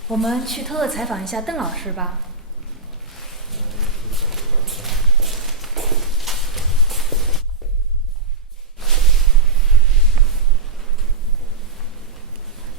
我们去偷偷采访一下邓老师吧。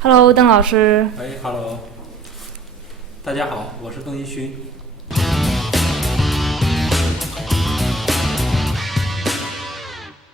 Hello， 邓老师。哎 ，Hello， 大家好，我是邓一勋。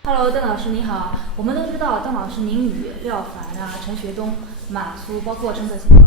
Hello， 邓老师你好。我们都知道邓老师您与廖凡啊、陈学冬、马苏，包括陈可辛导演，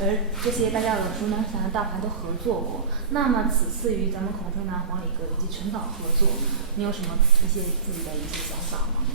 而这些大家耳熟能详的大牌都合作过。那么此次与咱们孔飞南、黄礼格以及陈导合作，你有什么自己的一些想法吗？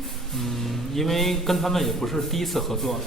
因为跟他们也不是第一次合作，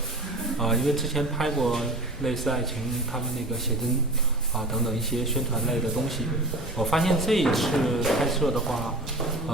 因为之前拍过类似爱情他们那个写真等等一些宣传类的东西。我发现这一次拍摄的话，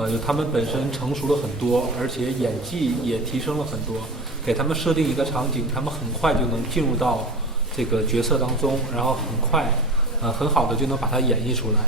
有他们本身成熟了很多，而且演技也提升了很多。给他们设定一个场景，他们很快就能进入到这个角色当中，然后很快，很好的就能把它演绎出来。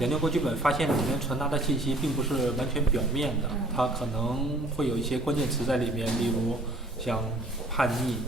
研究过剧本，发现里面传达的信息并不是完全表面的，它可能会有一些关键词在里面，例如像叛逆、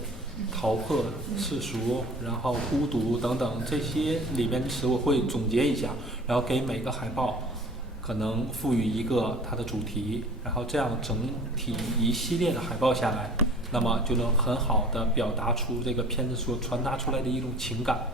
逃破、世俗，然后孤独等等这些里面的词我会总结一下，然后给每个海报可能赋予一个它的主题，然后这样整体一系列的海报下来，那么就能很好的表达出这个片子所传达出来的一种情感。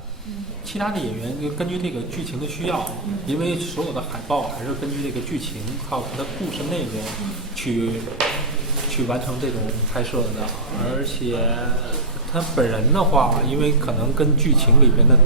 其他的演员就根据这个剧情的需要，因为所有的海报还是根据这个剧情靠它的故事内容去完成这种拍摄的。而且他本人的话，因为可能跟剧情里面的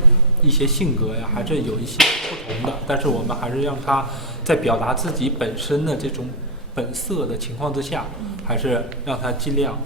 一些性格呀还是有一些不同的，但是我们还是让他在表达自己本身的这种本色的情况之下，还是让他尽量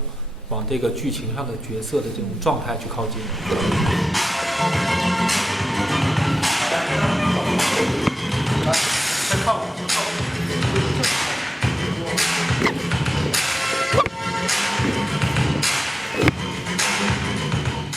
往这个剧情上的角色的这种状态去靠近。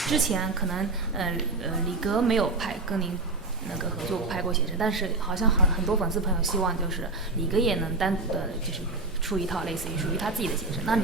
之前可能李格没有跟您那个合作拍过写真，但是好像很多粉丝朋友希望就是李格也能单独的就是出一套类似于属于他自己的写真。那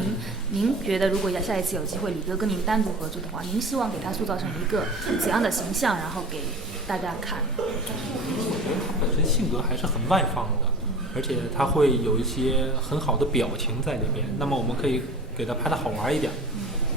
您觉得如果下一次有机会李格跟您单独合作的话，您希望给他塑造成一个怎样的形象，然后给大家看？我觉得他本身性格还是很外放的，而且他会有一些很好的表情在里面。那么我们可以给他拍得好玩一点，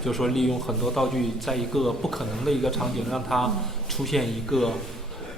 就是说利用很多道具，在一个不可能的一个场景，让他出现一个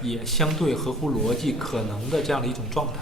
也相对合乎逻辑可能的这样的一种状态。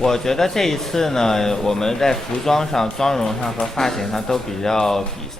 我觉得这一次呢，我们在服装上、妆容上和发型上都比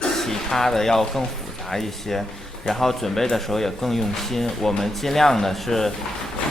其他的要更复杂一些，然后准备的时候也更用心。我们尽量呢是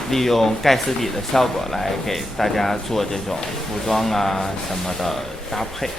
利用盖斯比的效果来给大家做这种服装啊什么的搭配。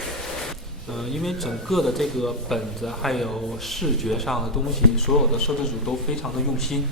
因为整个的这个本子还有视觉上的东西，所有的摄制组都非常的用心。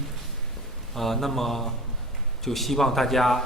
那么就希望大家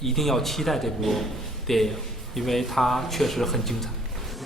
一定要期待这部电影，因为它确实很精彩。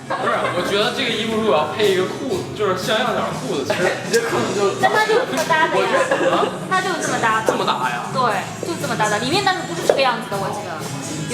不是，我觉得这个衣服如果要配一个裤子，就是像样点裤子，其实你这裤子就……但它就这么搭的呀，它就这么搭的，这么搭呀？对，就这么搭的，里面但是不是这个样子的，我记得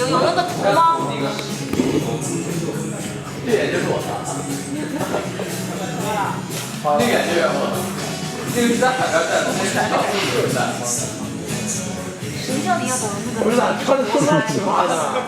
有那个图吗？这眼就是我的，那个眼就是我的，那个是在海边戴的，那是上次就是戴的。谁叫你要走那个？不是咋穿的这么奇葩的？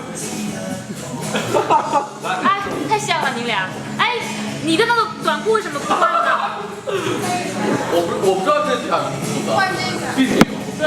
哎，太像了你俩！哎，你的那个短裤为什么不换呢？我不知道这条裤子。换这个。必须有。对，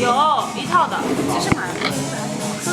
有一套的，其实买了。对，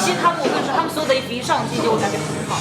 其实他们我跟你说，他们所有的衣服一上机就我感觉很好。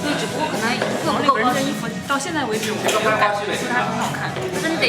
对，只不过可能各不够高。这衣服到现在为止，我觉得还很好看。真得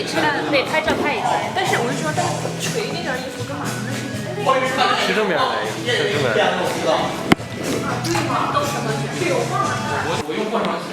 拍照拍一下。但是我跟你说，但是锤那件衣服跟马龙的是是正面来一个，是正面。我用换上鞋。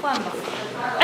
换吧。哎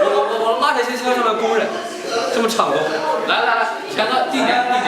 我我拉铁先像个工人，这么场工。来，前个地点，来。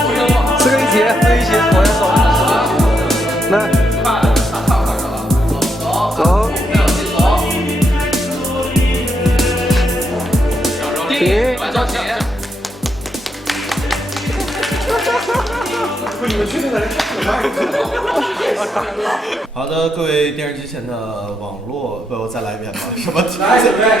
好的，各位电视机前的网络，不，我再来一遍吧。什么？来，准备，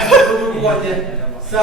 不关机，3、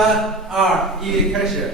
2、1，开始。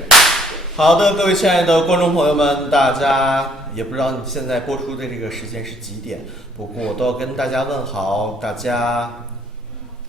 好的，各位亲爱的观众朋友们，大家也不知道你现在播出的这个时间是几点，不过我都要跟大家问好，大家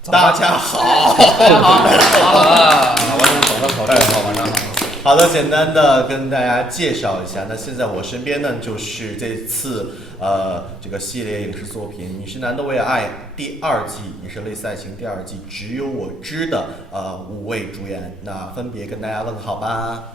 好，大家好，晚上好。好的，简单的跟大家介绍一下。那现在我身边呢，就是这次这个系列影视作品《你是男的我也爱》第2季，也是类似爱情第2季，只有我知的5位主演，那分别跟大家问好吧。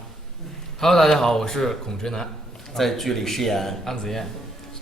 Hello， 大家好，我是孔垂南，在剧里饰演安子燕。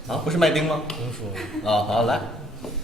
啊，不是麦丁吗？公主。啊，好，来，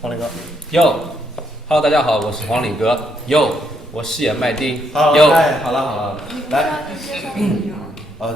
黄磊哥。Hello， 大家好，我是黄磊哥。我饰演麦丁。好了，来，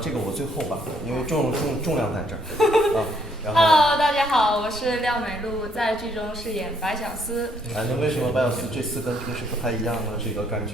这个我最后吧，因为重量在这儿。然后 Hello， 大家好，我是廖美露，在剧中饰演白小思。那为什么白小思这次跟平时不太一样呢？这个感觉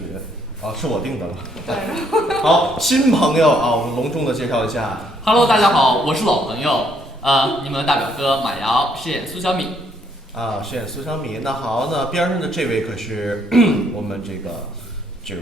是我定的了。好，新朋友啊，我们隆重的介绍一下。Hello， 大家好，我是老朋友，你们的大表哥马瑶，饰演苏小米。饰演苏小米。那好，那边上的这位可是我们这个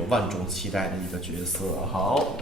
万众期待的一个角色。好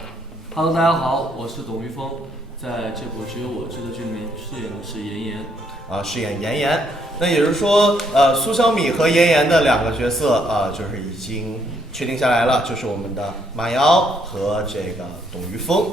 ，Hello， 大家好，我是董玉峰，在这部只有我知的剧里面饰演的是妍妍。饰演妍妍。那也就是说，苏小米和妍妍的2个角色就是已经确定下来了，就是我们的马瑶和这个董玉峰。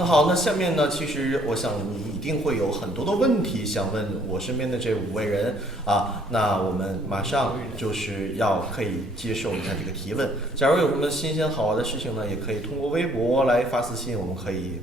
那好，那下面呢，其实我想你一定会有很多的问题想问我身边的这5位人啊。那我们马上就是可以接受一下这个提问。假如有什么新鲜好玩的事情呢，也可以通过微博来发私信，我们可以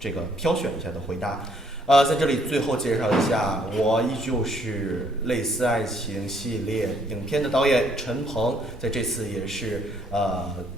这个挑选一下的回答。在这里最后介绍一下，我依旧是类似爱情系列影片的导演陈鹏，在这次也是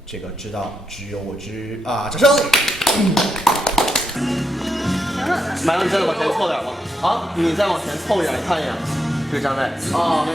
这个知道只有我知啊，掌声。马上你再往前凑点吧。啊，你再往前凑一点，你看一眼，这个站位。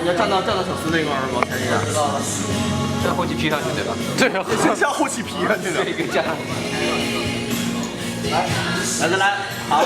你要站到小司那块儿往前一点。知道了。像后期 P 上去对吧？对，像后期 P 上去的。这个站。来再来，好，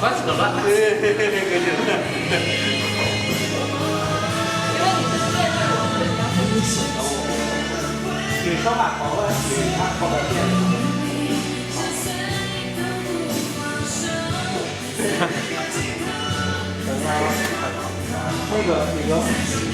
关起了吧。女生把头发举一下后边垫。那个李哥，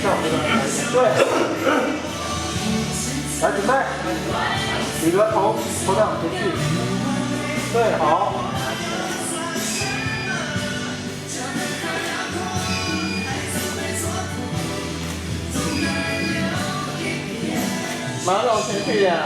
在我这边来一点。对。来准备。李哥头再往前去。对，好。马上再往前去一点，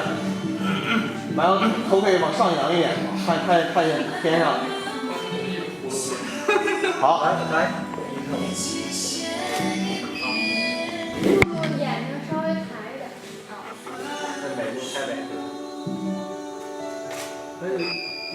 马上头可以往上扬一点，看见天上。好，来。眼睛稍微抬一点。美路太美了。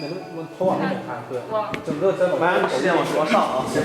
美路我头往那边看，对，整个再往。马上视线往上啊，对，移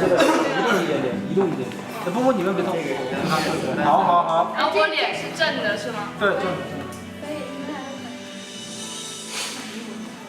动一点点，移动一点点。不，你们别动。好好好。然后我脸是正的，是吗？对，正。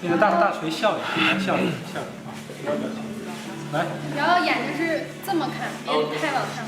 那个大锤笑一下，笑一下，不要表情。来。然后眼睛是这么看，别太往上。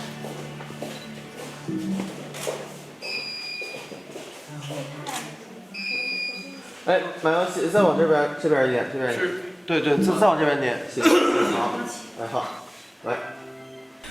哎，马洋，再往这边一点，这边一点。对，再往这边点，谢谢。好，来好，来。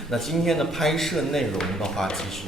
那今天的拍摄内容的话，其实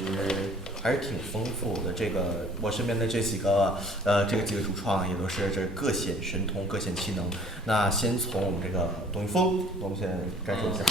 还是挺丰富的。这个我身边的这几个主创也都是这各显神通、各显其能。那先从我们这个董一峰，我们先感受一下。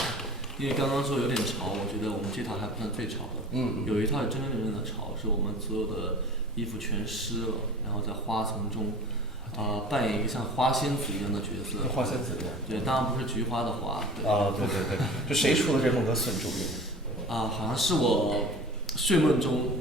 因为刚刚说有点潮，我觉得我们这套还不算最潮的。有一套真正的潮，是我们所有的衣服全湿了，然后在花丛中。扮演一个像花仙子一样的角色，花仙子一样。对，当然不是菊花的花。对，就谁出的这风格损主意？好像是我睡梦中，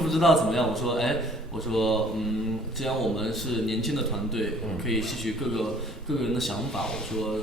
不知道怎么样。我说，既然我们是年轻的团队，可以吸取各个人的想法。我说，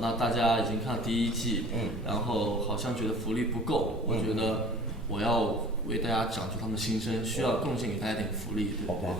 那大家已经看了第一季，然后好像觉得福利不够，我觉得我要。为大家讲出他们的心声，需要贡献给大家一点福利。好吧。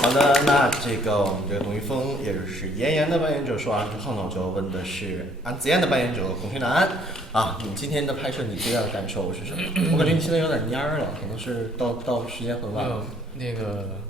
好的，那这个我们这个董一峰，也就是妍妍的扮演者说完之后呢，我就问的是安子燕的扮演者孔雀南啊，你今天的拍摄你最大的感受是什么？我感觉你现在有点蔫儿了，可能是到时间很晚了。那个，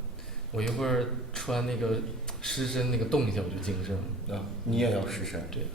我一会儿穿那个湿身那个动一下我就精神了。啊，你也要湿身？对。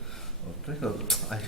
这个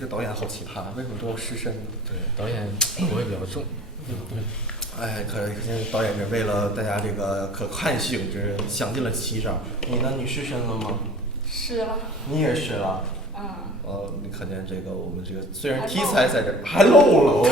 导演好奇葩，为什么都要湿身呢？对，导演口味比较重。可见导演是为了大家这个可看性，这想尽了奇招。你呢？你湿身了吗？是啊。你也湿了。你可见这个我们这个虽然题材在这还漏了，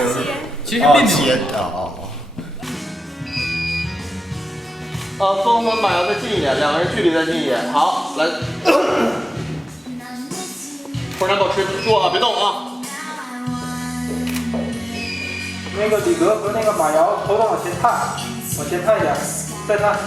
其实并没有。峰和马洋再近一点，两个人距离再近一点。好，来。突然保持住啊，别动啊！那个李格和那个马瑶头往前探一点，再探。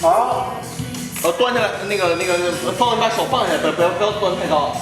好。端下来，那个，放把手放下来，不要端太高。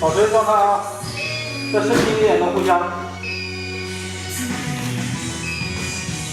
保持状态啊，再深情一点的互相。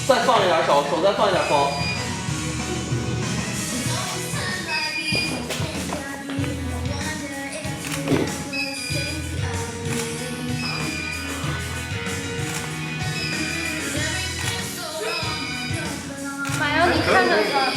再放一点手再放一点风。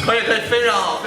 可以，非常好。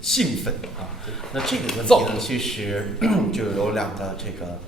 兴奋啊！那这个问题呢，其实就有两个这个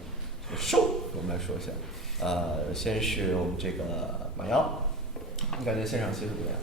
兽，我们来说一下。先是我们这个马瑶，你感觉现场气氛怎么样？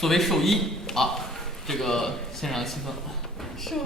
作为兽医啊，这个现场气氛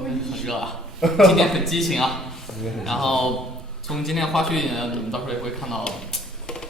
很热啊，今天很激情啊。然后从今天花絮里呢，你们到时候也会看到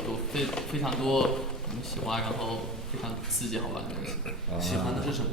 有非常多你们喜欢，然后非常刺激好玩的东西。喜欢的是什么？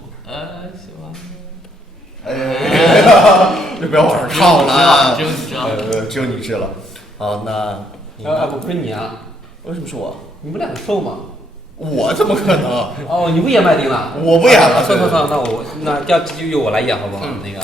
喜欢的。就不要往上靠了，只有你知道，只有你知了。好，那我不是你啊？为什么是我？你不两个瘦吗？我怎么可能？哦，你不演麦丁了？我不演了。算，那就由我来演好不好？那个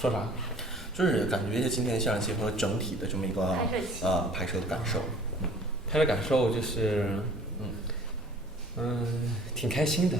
说啥？就是感觉今天现场气氛和整体的这么一个拍摄的感受。拍摄感受就是挺开心的，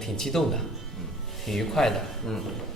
挺激动的，挺愉快的，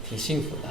挺幸福的，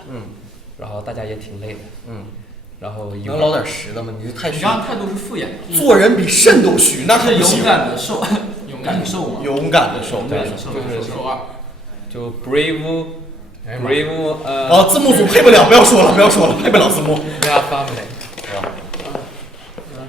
然后大家也挺累的，然后能捞点实的吗？你太虚。你刚刚态度是敷衍的。做人比肾都虚，那是勇敢的受，感受嘛。勇敢的受，对，就是手二，就 brave。字幕组配不了，不要说了，配不了字幕。大家发不来。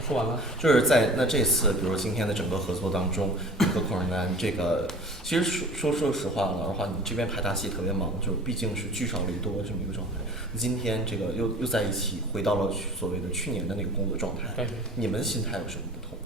说完了。就是在这次，比如今天的整个合作当中，你和孔仁南这个，其实说实话，老实话，你这边排大戏特别忙，就毕竟是聚少离多这么一个状态。今天这个又在一起，回到了所谓的去年的那个工作状态。对，你们心态有什么不同？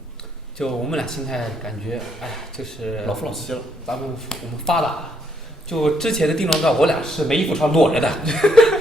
就我们俩心态感觉，哎呀，就是老夫老妻了。我们发达了。就之前的定妆照，我俩是没衣服穿，裸着的。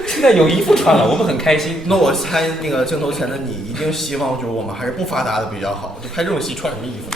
现在有衣服穿了，我们很开心。那我猜那个镜头前的你一定希望就是我们还是不发达的比较好，就拍这种戏穿什么衣服？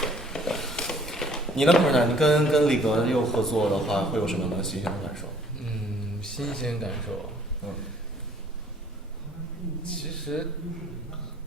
你呢，朋友呢？你跟李格又合作的话，会有什么样的新鲜的感受？新鲜感受。其实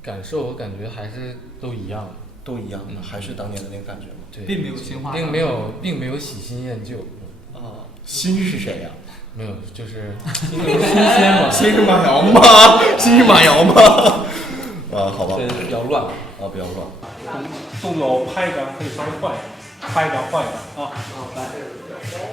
感受我感觉还是都一样的。都一样的，还是当年的那个感觉吗？对，并没有新花。并没有喜新厌旧。新是谁呀？没有，就是新鲜嘛。新是马瑶吗？新是马瑶吗？好吧。这比较乱比较乱。动作拍感可以稍微换一点，拍一点换一点啊。来，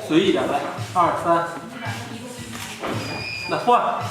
随意一点，来，2、3，来换，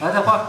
来再换，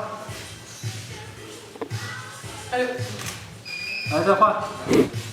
来再换，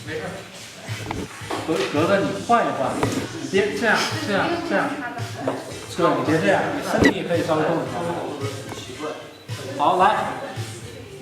没事。格子，你换一换，你别这样，对，你别这样，你身体可以稍微动一下。好，来。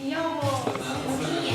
你要不你演，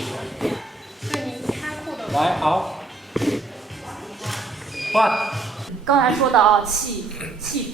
对你开裤的。来，好，换。刚才说到气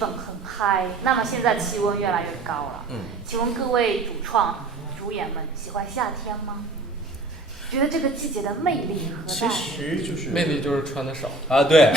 氛很嗨，那么现在气温越来越高了。请问各位主演们喜欢夏天吗？觉得这个季节的魅力何在？其实就是魅力就是穿的少啊，对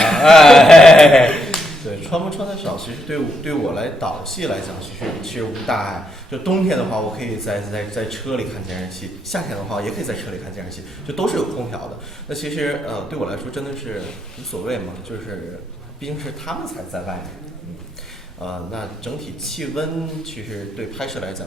对，穿不穿的少，其实对我来导戏来讲，其实无大碍。就冬天的话，我可以在车里看监视器；夏天的话，也可以在车里看监视器，就都是有空调的。那其实对我来说真的是无所谓嘛，就是毕竟是他们才在外面。那整体气温其实对拍摄来讲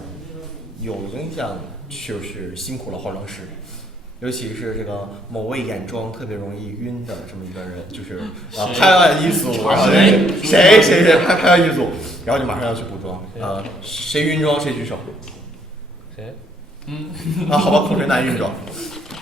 有影响，就是辛苦了化妆师。尤其是这个某位眼妆特别容易晕的这么一个人，就是拍完一组，然后谁拍完一组，然后就马上要去补妆，谁晕妆谁举手。谁？好吧，孔雀男晕妆。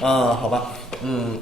好吧，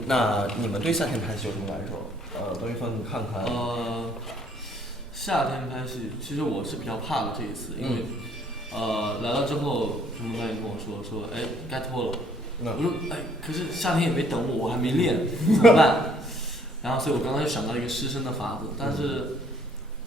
那你们对夏天拍戏有什么感受？窦一峰，你看看。夏天拍戏，其实我是比较怕的这一次，因为来到之后，陈梦导演跟我说，哎，该脱了。我说可是夏天也没等我还没练，怎么办？然后所以我刚刚就想到一个湿身的法子，但是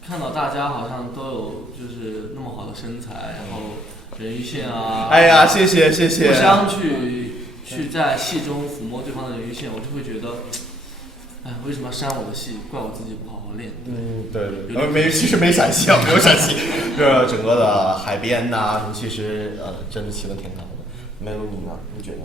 看到大家好像都有就是那么好的身材，然后人鱼线啊，哎呀，谢谢，互相去在戏中抚摸对方的人鱼线，我就会觉得，为什么要删我的戏？怪我自己不好好练。对，其实没陕西啊，没有陕西，这整个的海边呐，其实真的气温挺高的。没有你呢？你觉得呢？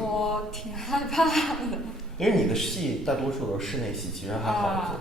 我挺害怕的。因为你的戏大多数都是室内戏，其实还好一些。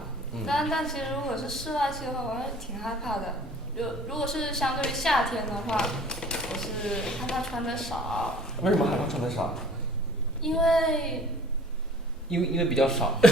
但其实如果是室外戏的话，我还是挺害怕的。如果是相对于夏天的话，我是害怕穿的少。为什么害怕穿的少？因为比较少。因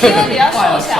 为比较瘦小，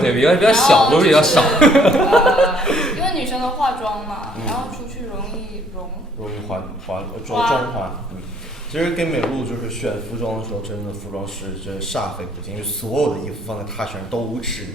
对，比较小都比较少。因为女生的化妆嘛，然后出去容易妆花。其实跟美露就是选服装的时候，真的服装师真煞费苦心，因为所有的衣服放在她身上都是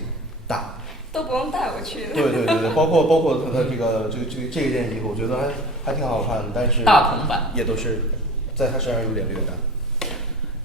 大。都不用带回去。对，包括她的这一件衣服，我觉得还挺好看的，但是大同版也都是在她身上有点略大。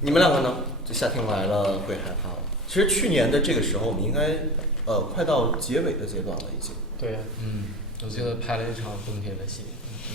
你们两个呢？这夏天来了会害怕吗？其实去年的这个时候，我们应该快到结尾的阶段了已经。对呀，我记得拍了一场冬天的戏，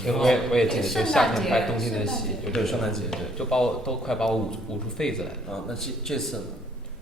我也记得，就夏天拍冬天的戏，对，圣诞节，对，就都快把我捂出痱子来了。那这次呢？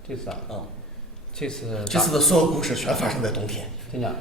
这次啊，这次的所有故事全发生在冬天。真假？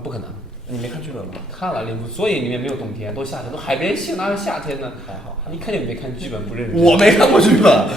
不可能。你没看剧本吗？看了那部，所以里面没有冬天，都夏天，都海边戏哪有夏天呢？还好，一看就没看剧本，不认真。我没看过剧本。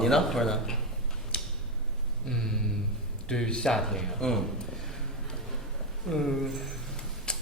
你呢，或者呢？对于夏天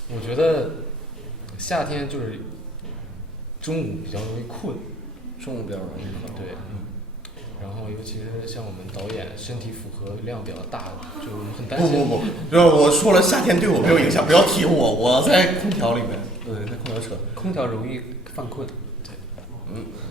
我觉得夏天就是中午比较容易困，中午比较容易困，对，然后尤其是像我们导演身体负荷量比较大，就我们很担心。不，就是我说了夏天对我没有影响，不要提我，我在空调里面，对，在空调车，空调容易犯困，对，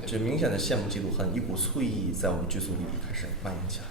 这明显的羡慕嫉妒恨，一股醋意在我们剧组里开始蔓延起来。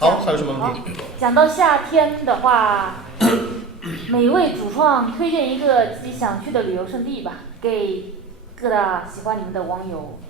好，还有什么问题？讲到夏天的话，每一位主创推荐一个自己想去的旅游胜地吧，给各大喜欢你们的网友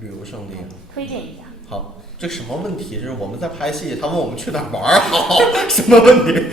旅游胜地推荐一下。好，这什么问题？就是我们在拍戏，他问我们去哪儿玩好，什么问题？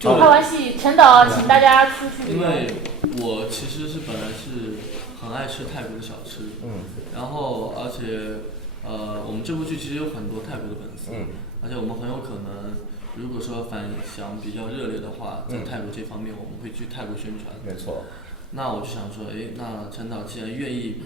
拍完戏，陈导请大家出去旅游。因为我其实是本来是很爱吃泰国的小吃，然后而且我们这部剧其实有很多泰国的粉丝，而且我们很有可能，如果说反响比较热烈的话，在泰国这方面我们会去泰国宣传。没错。那我就想说，那陈导既然愿意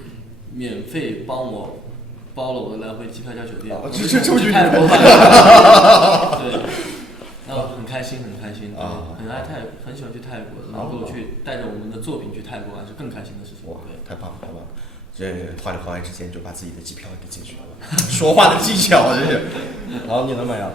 免费帮我包了我的来回机票加酒店，这去泰国吧。对，然后很开心，对，很喜欢去泰国，能够去带着我们的作品去泰国，还是更开心的事情。哇，太棒了！这话里话外之间就把自己的机票给解决了，说话的技巧真是。好，你呢，麦阳？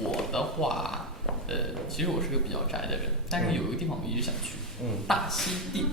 我的话，其实我是个比较宅的人，但是有一个地方我一直想去，大溪地。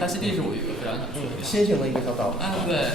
大溪地是我一个非常想去的地方。新型的一个小岛。对。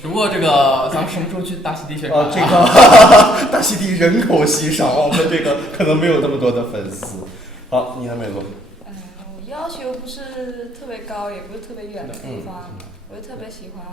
只不过这个咱们什么时候去大溪地宣传？这个大溪地人口稀少，我们这个可能没有那么多的粉丝。好，你呢，美露？我要求不是特别高，也不是特别远的地方，我就特别喜欢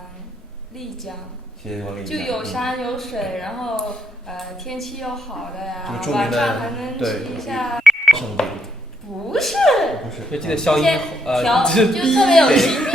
丽江。就有山有水，然后天气又好的呀，晚上还能吃一下。不是，就记得消音，就特别有情，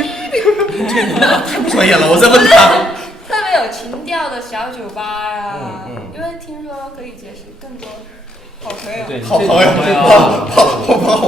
这你们太不专业了，我再问他。特别有情调的小酒吧呀，因为听说可以结识更多好朋友。好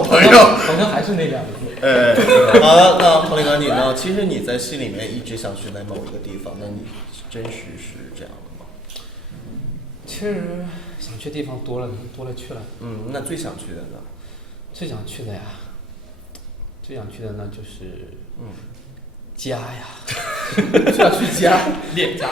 朋友，好像还是那两个字。好了，那黄磊哥你呢？其实你在戏里面一直想去在某一个地方，那你真实是这样的吗？其实想去的地方多了去了。那最想去的呢？最想去的呀，就是家呀，最想去家，恋家。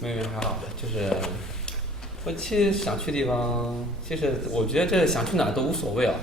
没有还好，就是我其实想去的地方，其实我觉得这想去哪儿都无所谓啊。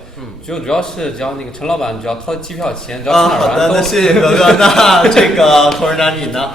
主要是只要那个陈老板只要掏机票钱，只要去哪儿玩都。好的，那谢谢哥哥。那这个同仁长你呢？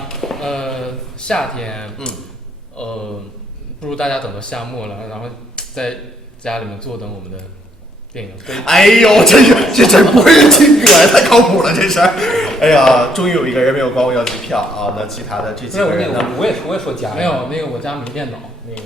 夏天，不如大家等到夏末了，然后在家里面坐等我们的电影。哎呦，这真不是听歌，太靠谱了，这事儿。哎呀，终于有一个人没有管我要机票啊！那其他的这几个人呢？我也说家没有那个我家没电脑，那个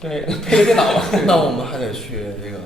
对配个电脑吧。那我们还得去这个，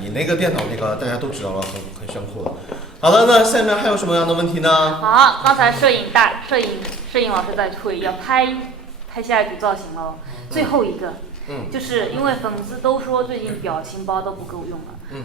你那个电脑那个大家都知道了，很炫酷的。好的，那下面还有什么样的问题呢？好，刚才摄影老师在催要拍下一组造型喽，最后一个。就是因为粉丝都说最近表情包都不够用了，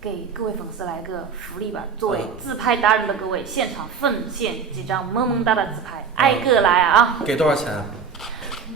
给各位粉丝来个福利吧，作为自拍达人的各位，现场奉献几张萌萌哒的自拍，挨个来啊！给多少钱？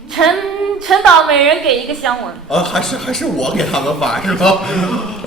陈导每人给一个香吻。还是我给他们发是吧？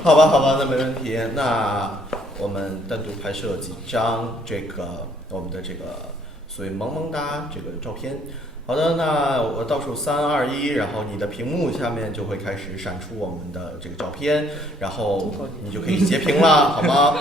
好吧，那没问题。那我们单独拍摄几张这个我们的这个所谓萌萌哒这个照片。好的，那我倒数3、2、1，然后你的屏幕下面就会开始闪出我们的这个照片，然后你就可以截屏了，好吗？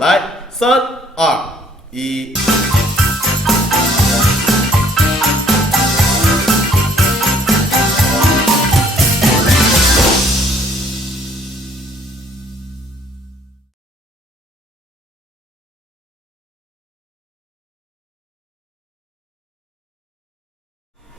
来，3、2、1。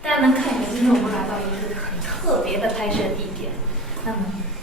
大家能看见，今天我们来到一个很特别的拍摄地点，那么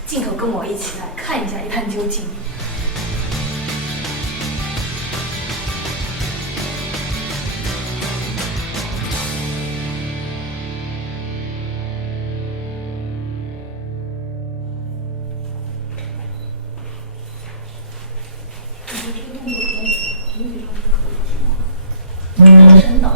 镜头跟我一起来看一下，一探究竟。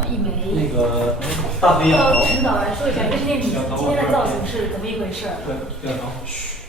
一枚。那个大飞扬头。陈导来说一下这个电影今天的造型是怎么一回事？对，飞扬头。嘘，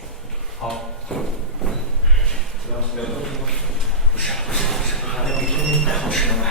好。不是，还得给天天带好吃的买。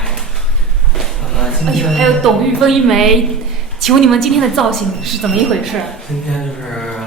哎呦，还有董玉芬一枚，请问你们今天的造型是怎么一回事？今天就是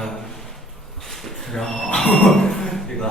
非常好，这个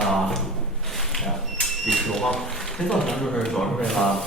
历史有望。这造型就是主要是为了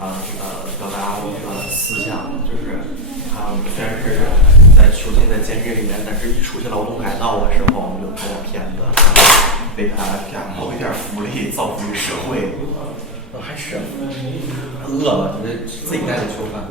这个表达我一个思想，就是虽然是在囚禁在监狱里面，但是一出去劳动改造的时候，我们就拍点片子，为他谋一点福利，造福于社会。还吃？饿了，你自己带的囚犯。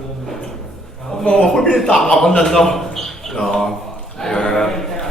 我会被打吗？难道？就是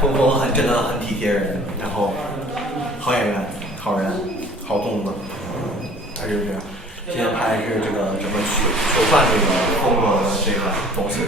峰峰真的很体贴人，然后好演员、好人、好动子，他就是这样。今天拍的是这个整个囚犯这个风格的这个东西，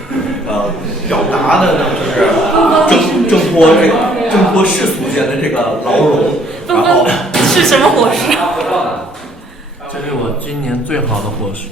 表达的呢就是挣脱世俗间的这个牢笼，然后是什么伙食？这是我今年最好的伙食，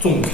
粽子。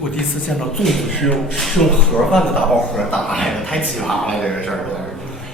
我第一次见到粽子是用盒饭的大包盒打来的，太奇葩了这个事儿。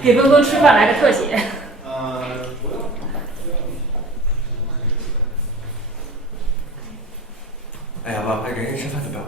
给峰峰吃饭来个特写。哎呀，人家吃饭就不要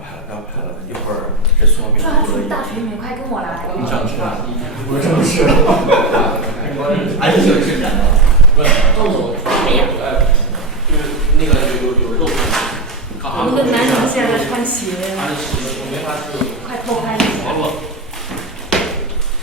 拍了，一会儿这说明抓住大水里，快跟我来！你这样吃啊？我这么吃。还是喜欢吃甜的。不是，哎呀，就是那个有肉。我们的男人现在在穿鞋。快偷拍一下。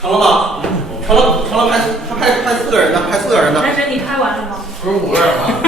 成了吗？成了，他拍4个人呢，拍4个人呢。男神，你拍完了吗？不是5个人吗？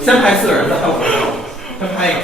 先拍4个人，再拍5个人，先拍一个。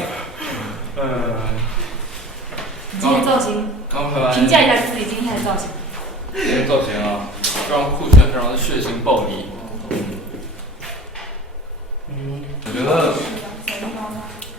今天造型，刚拍完。评价一下自己今天的造型。今天造型啊，非常酷炫，非常的血腥暴力。我觉得，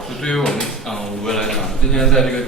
就对于我们5位来讲，今天在这个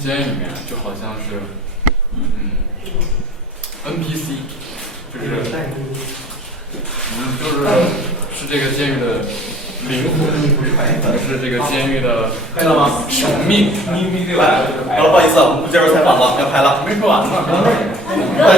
监狱里面，就好像是NPC， 就是就是这个监狱的灵魂，是这个监狱的生命。好了，不好意思，我们不接受采访了，要拍了。没说完呢。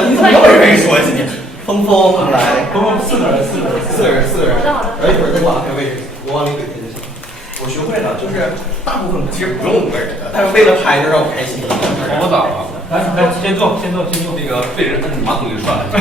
你怎么又没跟你说今天？峰峰来，峰峰4个人。一会儿再挂，还有位置，我往里怼就行。我学会了，就是大部分其实不用5个人的，但是为了拍就让我开心。我咋了？来，先坐。那个被人摁马桶里涮。来，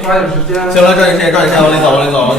抓紧时间。行了，抓紧时间，往里走。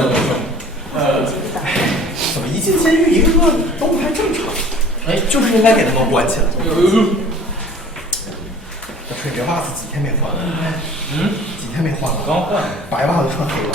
怎么一进监狱一个个都不太正常？哎，就是应该给他们关起来。这腿这袜子几天没换了？几天没换了？刚换。白袜子穿黑了。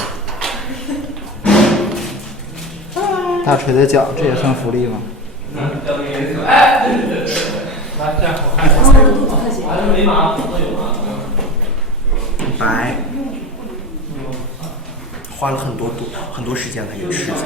大锤的脚，这也算福利吗？来，这样好看。白，花了很多时间才给吃下来。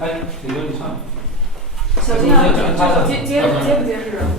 哎，顶哥你上。小心啊，结不结实？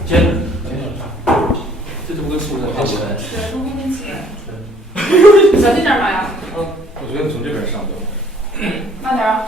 结实上。这就跟素人差不多。对，中间起来。小心点嘛呀。我觉得从这边上就。慢点啊。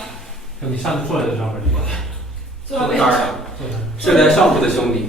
你上次坐在这上面就行。坐在哪儿？是在上铺的兄弟。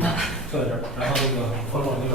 坐在这儿，然后那个放往这边，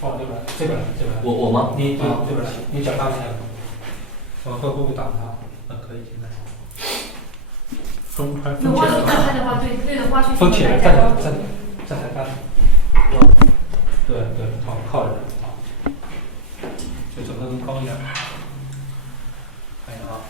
放这边，这边。我吗？你对这边来，你脚搭一下。往会不会挡他？可以现在。那花絮再拍的话，对着花絮。封起来，站台干。对，好，靠着，好，就整个更高一点。看一下啊，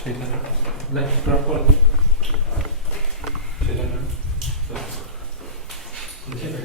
吹在这儿，来，这儿过来，吹在这儿，对。你这边是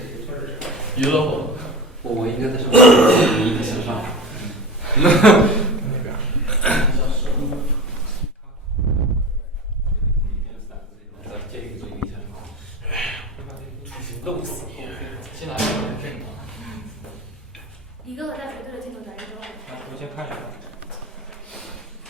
娱乐我，我应该在上面，你一直向上。那边。弄死你！现在还有人认他。李哥和大锤对着镜头打一个招呼。我先看一下。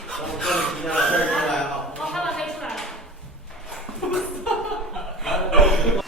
我这里来了，哦，他们黑出来了。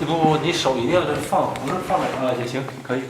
不，你手一定要是放，不是放在也行，可以。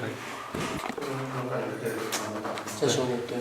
这手也对。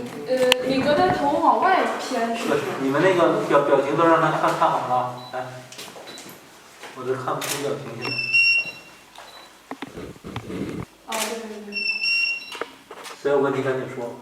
李哥的头往外偏是不是？你们那个表情都让他看好了，来，我这看不出表情去。哦，对。谁有问题赶紧说。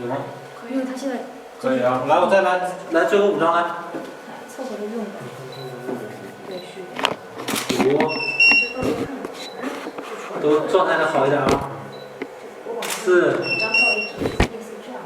有吗？可以，因为他现在可以啊，来，我再来最后5张来。凑合着用吧。对，是。5，都状态的好一点啊。4。张照一直类似这样，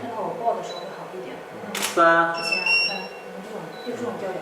看到我抱的时候会好一点。3。之前就这种调调。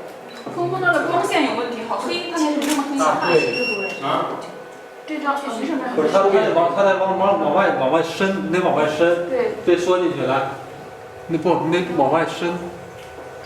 峰峰那的光线有问题，好黑，它没有那么黑。对。啊。这张确实是蛮。不是，他在往外伸，你得往外伸。对。对，缩进去来。你得往外伸。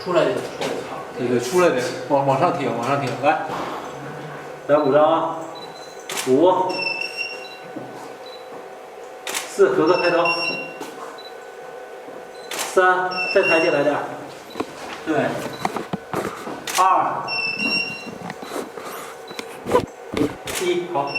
出来点，对，出来点，往上挺，来5张啊，5、4，格格抬头，3，再抬起来点，对，2、1，好。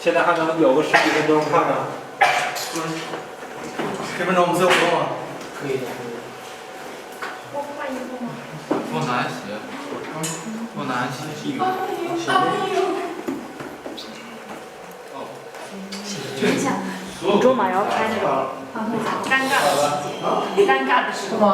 现在还能有个10几分钟看看。10分钟我们自由活动啊。可以的。我换衣服吗？我拿鞋。我拿鞋。等一下，你卓玛要拍那种尴尬的细节，尴尬的时候。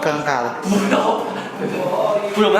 尴尬的。不准拍。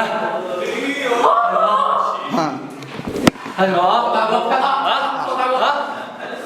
拍什么？大哥，拍他！啊！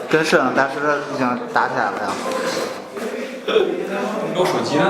跟摄影大师已经打起来了呀。你我手机呢？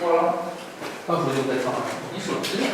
过了。到时候就在放。你手机呢？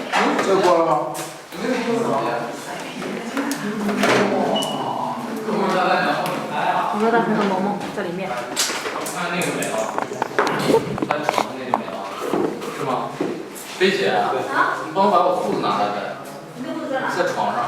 这过了吗？我说大鹏和萌萌在里面。看那个没了，在床上那个没了，是吗？菲姐，你帮我把我裤子拿来呗。你的裤子在哪？在床上。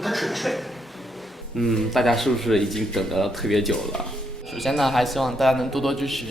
他纯粹。大家是不是已经等得特别久了？首先呢，还希望大家能多多支持。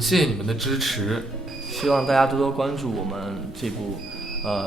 谢谢你们的支持，希望大家多多关注我们这部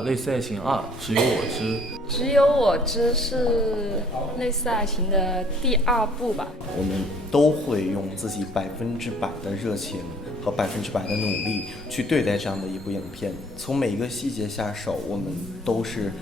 类似爱情2，只有我知。只有我知是类似爱情的第2部吧。我们都会用自己100%的热情和100%的努力去对待这样的一部影片，从每一个细节下手，我们都是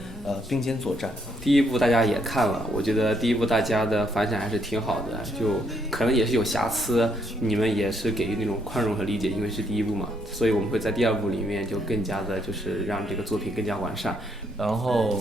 并肩作战。第1部大家也看了，我觉得第1部大家的反响还是挺好的，就可能也是有瑕疵，你们也是给予那种宽容和理解，因为是第1部嘛，所以我们会在第2部里面就更加的就是让这个作品更加完善。然后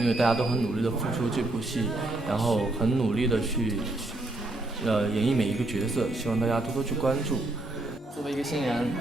因为大家都很努力的付出这部戏，然后很努力的去演绎每一个角色，希望大家多多去关注。作为一个新人，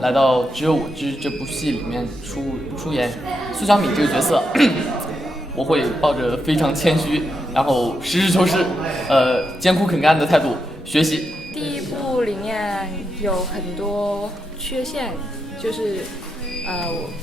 来到《只有我知》这部戏里面出演苏小米这个角色，我会抱着非常谦虚，然后实事求是，艰苦肯干的态度学习。第1部里面有很多缺陷，就是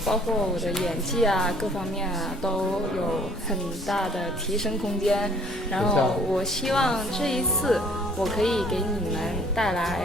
包括我的演技啊，各方面啊都有很大的提升空间。然后我希望这一次我可以给你们带来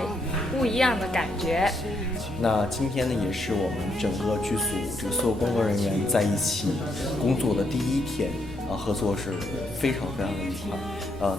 不一样的感觉。那今天呢，也是我们整个剧组这个所有工作人员在一起工作的第1天，合作是非常的愉快。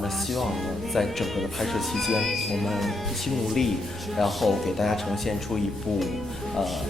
那希望呢，在整个的拍摄期间，我们一起努力，然后给大家呈现出一部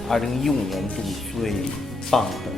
2015年度最棒的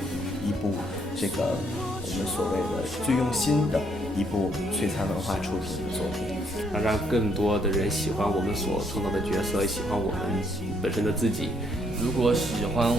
一部这个我们所谓的最用心的一部璀璨文化出品的作品，让更多的人喜欢我们所创造的角色，喜欢我们本身的自己。如果喜欢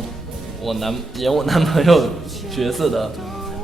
演我男朋友角色的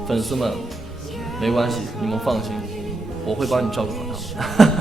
粉丝们，没关系，你们放心，我会帮你照顾好他们。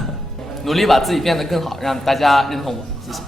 努力把自己变得更好，让大家认同我，谢谢。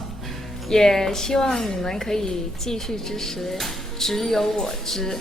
也希望你们可以继续支持只有我知。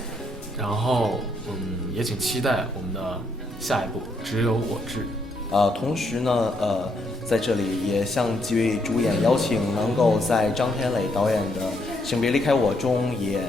然后也请期待我们的下一部只有我知。同时呢，在这里也向几位主演邀请，能够在张天磊导演的请别离开我中也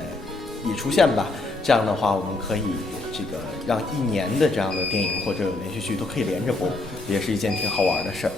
出现吧。这样的话，我们可以这个让1年的这样的电影或者连续剧都可以连着播，也是一件挺好玩的事儿。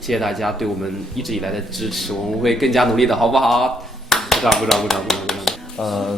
谢谢大家对我们一直以来的支持，我们会更加努力的，好不好？鼓掌。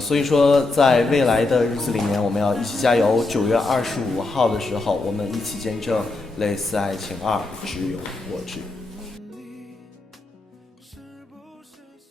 所以说，在未来的日子里面，我们要一起加油。9月25号的时候，我们一起见证《类似爱情2》，只有我知。